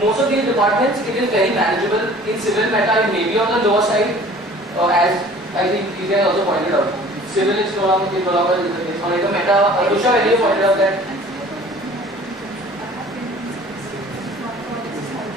most of these departments, it is very manageable. In civil meta, it may be on the lower side, as I think you guys also pointed out. Civil is no longer the case. On the meta, Dusha earlier pointed out that.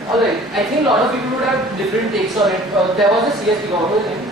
Alright, I think a lot of people would have different takes on it. There was a CS speaker, what was his name?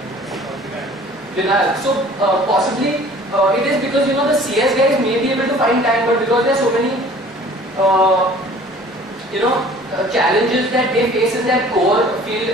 Vinay. So possibly it is because the CS guys may be able to find time, but because there are so many challenges that they face in their core field,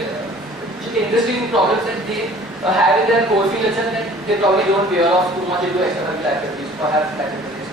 interesting problems that they have in their core field itself, that they probably don't veer off too much into external activities, perhaps that is the case.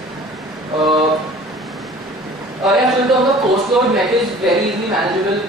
Yeah, so in terms of course load, mech is very easily manageable.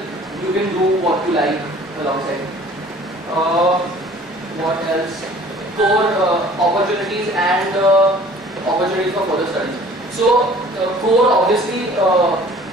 You can do what you like alongside. What else? Core opportunities and opportunities for further studies. So core, obviously,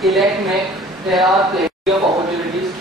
elect mech, there are plenty of opportunities.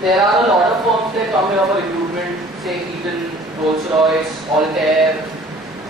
There are a lot of firms that come here for recruitment, say Eaton, Rolls-Royce, Altair,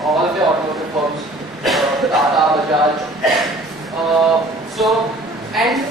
all of the automotive firms, Tata, Bajaj. And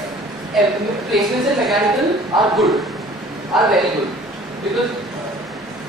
placements in mechanical are good, are very good, because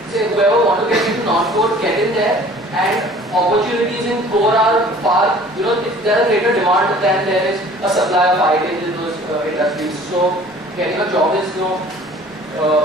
say whoever want to get into non-core, get in there, and opportunities in core are far, there are greater demand than there is a supply of items in those industries. So getting a job is no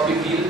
big deal.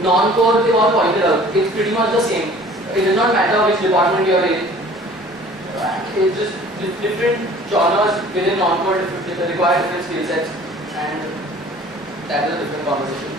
Non-core, they all pointed out, it's pretty much the same. It does not matter which department you are in. It's just different genres within non-core require different skill sets, and that is a different conversation.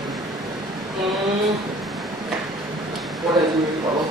What else do we follow?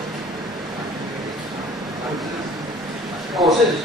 Courses.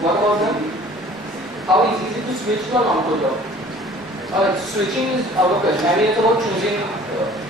What about them? How easy is it to switch to a non-core job? Switching is out of question. I mean, it's about choosing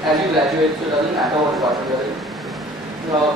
as you graduate, so it doesn't matter what department you are in.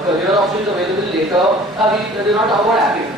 Career options available later. We do not talk about apping.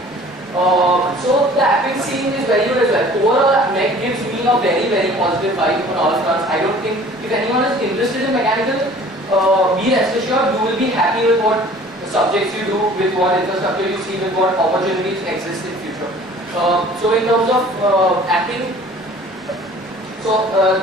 So the apping scene is very good as well. Overall, mech gives me a very, very positive vibe on all fronts. I don't think if anyone is interested in mechanical, be rest assured you will be happy with what subjects you do, with what infrastructure you see, with what opportunities exist in future. So in terms of apping,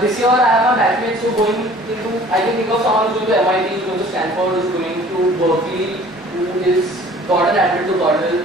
this year I have my batchmates who are going into, I can think of someone who's going to MIT, who's going to Stanford, who's going to Berkeley, who is got an admit to Cornell.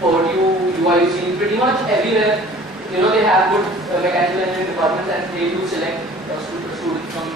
Purdue, UIUC, pretty much everywhere, you know, they have good mechanical engineering departments, and they do select students from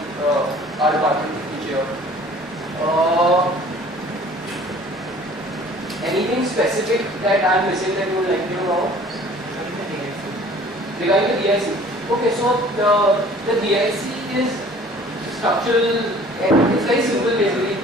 our department each year. Anything specific that I am missing that you would like to know about? Regarding the DIC. Okay, so the DIC is structural, it's very simple basically.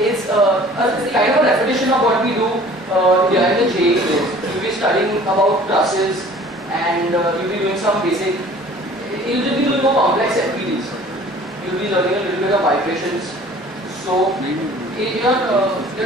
It's a kind of a repetition of what we do during the JEE. You'll be studying about trusses, and you'll be doing some basic, you'll be doing more complex FPDs. You'll be learning a little bit of vibrations. So, your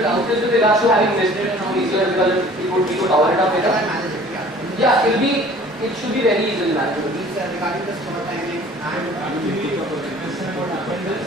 doubt is with regards to having missed it and how easier because it would be to cover it up better. Yeah, it should be very easily manageable. Regarding the slot timing and what happened is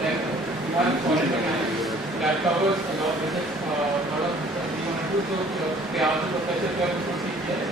then one quality analysis that covers a lot of we want to do so they are the professor who have to proceed here.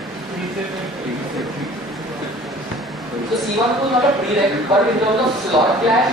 So C1 was not a prerequisite, but in terms of slot clash,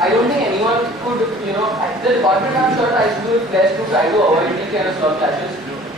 I don't think anyone could, you know, the department I'm sure tries to do its best to try to avoid any kind of slot clashes,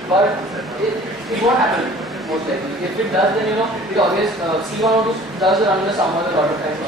but it won't happen most likely. If it does, then you know, it always C1 does run in the summer a lot of times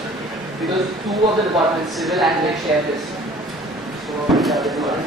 because two of the departments, civil and tech, share this. So yeah, this is one.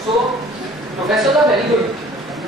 So professors are very good,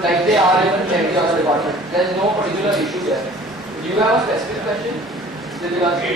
like they are in every other department. There is no particular issue there. Do you have a specific question with regards to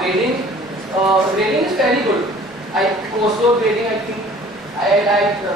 grading? Grading is fairly good. Coursework grading, I think I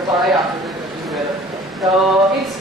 thought I answered the question better. It's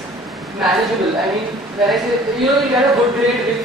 manageable. I mean, when I say you get a good grade with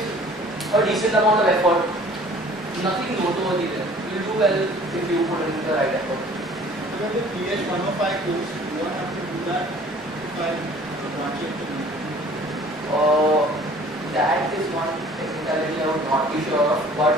a decent amount of effort, nothing noteworthy there. You'll do well if you put in the right effort. Because the PH 105 course, you won't have to do that if I want you to do. That is one technicality I would not be sure of, but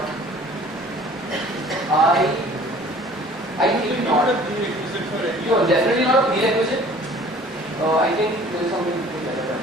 I think not a prerequisite for any. No, definitely not a prerequisite. I think there is something like that.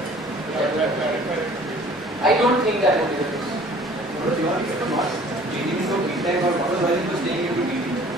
I don't think that would be the case.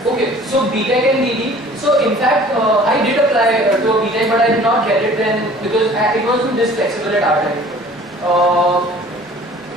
Okay, so BTech and DD. So in fact, I did apply to a BTech, but I did not get it then because it wasn't this flexible at our time.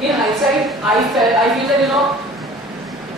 In hindsight, I feel that, you know,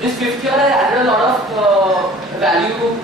this fifth year I added a lot of value to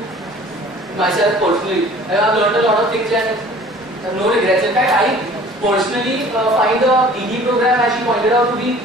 myself personally. I have learned a lot of things and no regrets. In fact, I personally find the DD program, as she pointed out, to be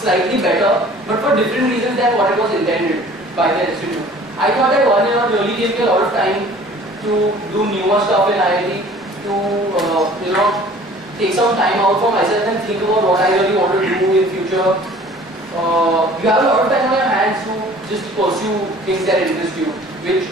slightly better, but for different reasons than what it was intended by the institute. I thought that 1 year really gave me a lot of time to do newer stuff in IIT, to you know, take some time out for myself and think about what I really want to do in future. You have a lot of time on your hands to just pursue things that interest you, which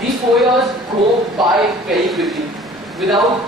these 4 years go by very quickly without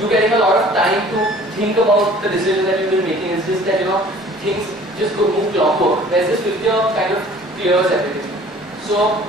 you getting a lot of time to think about the decisions that you've been making. It's just that, you know, things just go move clockwork. Whereas this fifth year kind of clears everything. So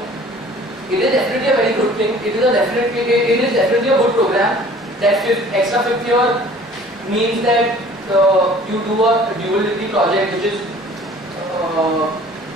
it is definitely a very good thing. It is definitely a good program. That extra fifth year means that you do a dual degree project, which is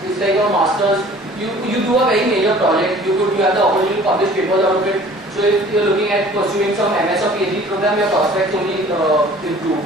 it's like your master's. You do a very major project. You have the opportunity to publish papers out of it. So if you're looking at pursuing some MS or PhD program, your prospects only improve.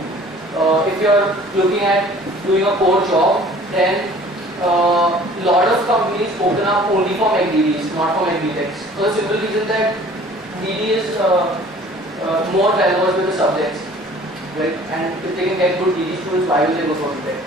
If you're looking at doing a core job, then lot of companies open up only for MDDs, not for MBTechs. For the simple reason that DD is more well versed with the subjects, right? And if they can get good DD students, why will they go for MBTech?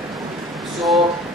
So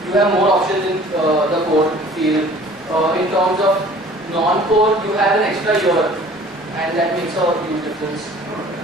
you have more options in the core field. In terms of non-core, you have an extra year, and that makes a huge difference.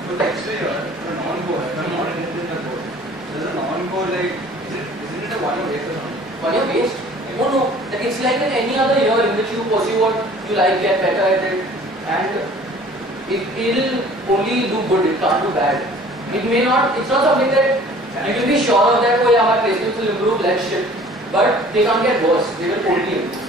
But extra year, for non-core, if I'm not interested in the core, does a non-core like, isn't it a 1 year waste or something? 1 year waste? Oh no, it's like in any other year in which you pursue what you like, get better at it, and it'll only do good, it can't do bad. It may not, it's not something that you can be sure of that, oh yeah, my placements will improve, let's ship. But they can't get worse, they will only improve.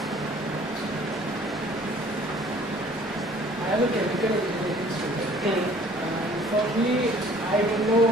I am a chemical engineering student. And for me, I don't know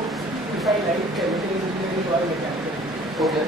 if I like chemical engineering or mechanical engineering. Okay.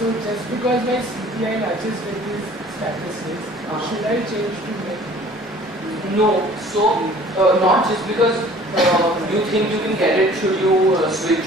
So just because my CPI matches with these statistics, should I change to mech? No, so not just because you think you can get it, should you switch?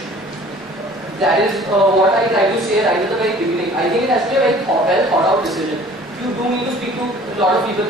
That is what I tried to say right at the very beginning. I think it has to be a very well thought out decision. If you do need to speak to a lot of people,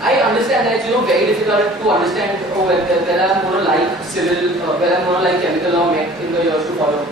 I understand that it's very difficult to understand whether I'm going to like civil, whether I'm going to like chemical or mech in the years to follow.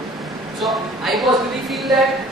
So I personally feel that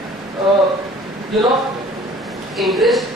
interest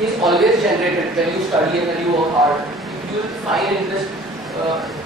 is always generated when you study and when you work hard. You will find interest.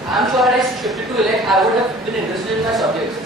I'm sure had I shifted to elect, I would have been interested in my subjects.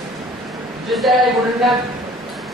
Just that I wouldn't have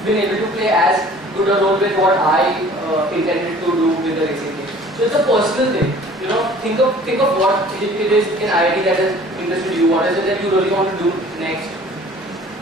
been able to play as good a role with what I intended to do with the racing game. So it's a personal thing. Think of what it is in IIT that has interested you. What is it that you really want to do next?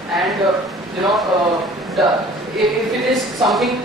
And if it is something,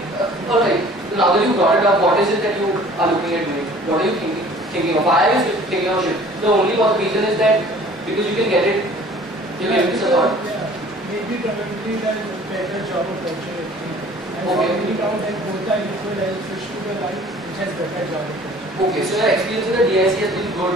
alright. Now that you brought it up, what is it that you are looking at doing? What are you thinking of? Why are you thinking of it? The only reason is that because you can get it. Maybe probably that better job opportunity. And okay. Finding out that both are equal and switch to the line which has better job opportunity. Okay, so your experience in the DIC has been good,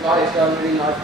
not extraordinary, not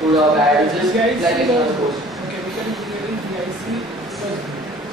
good or bad. It's just like any other course. Okay, because engineering DIC was.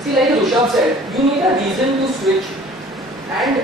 See, like Rushabh said, you need a reason to switch, and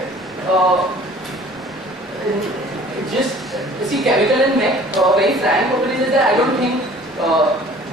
just see chemical and mech. Very frank opinion is that I don't think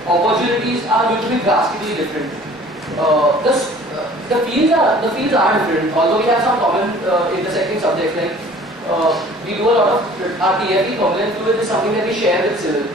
opportunities are going to be drastically different. The fields are different. Although we have some common intersecting subjects like we do a lot of our TFE turbulent fluid is something that we share with civil.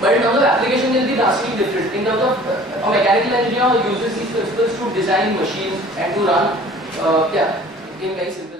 But in terms of application, it will be drastically different. In terms of a mechanical engineer uses these principles to design machines and to run, in very simple.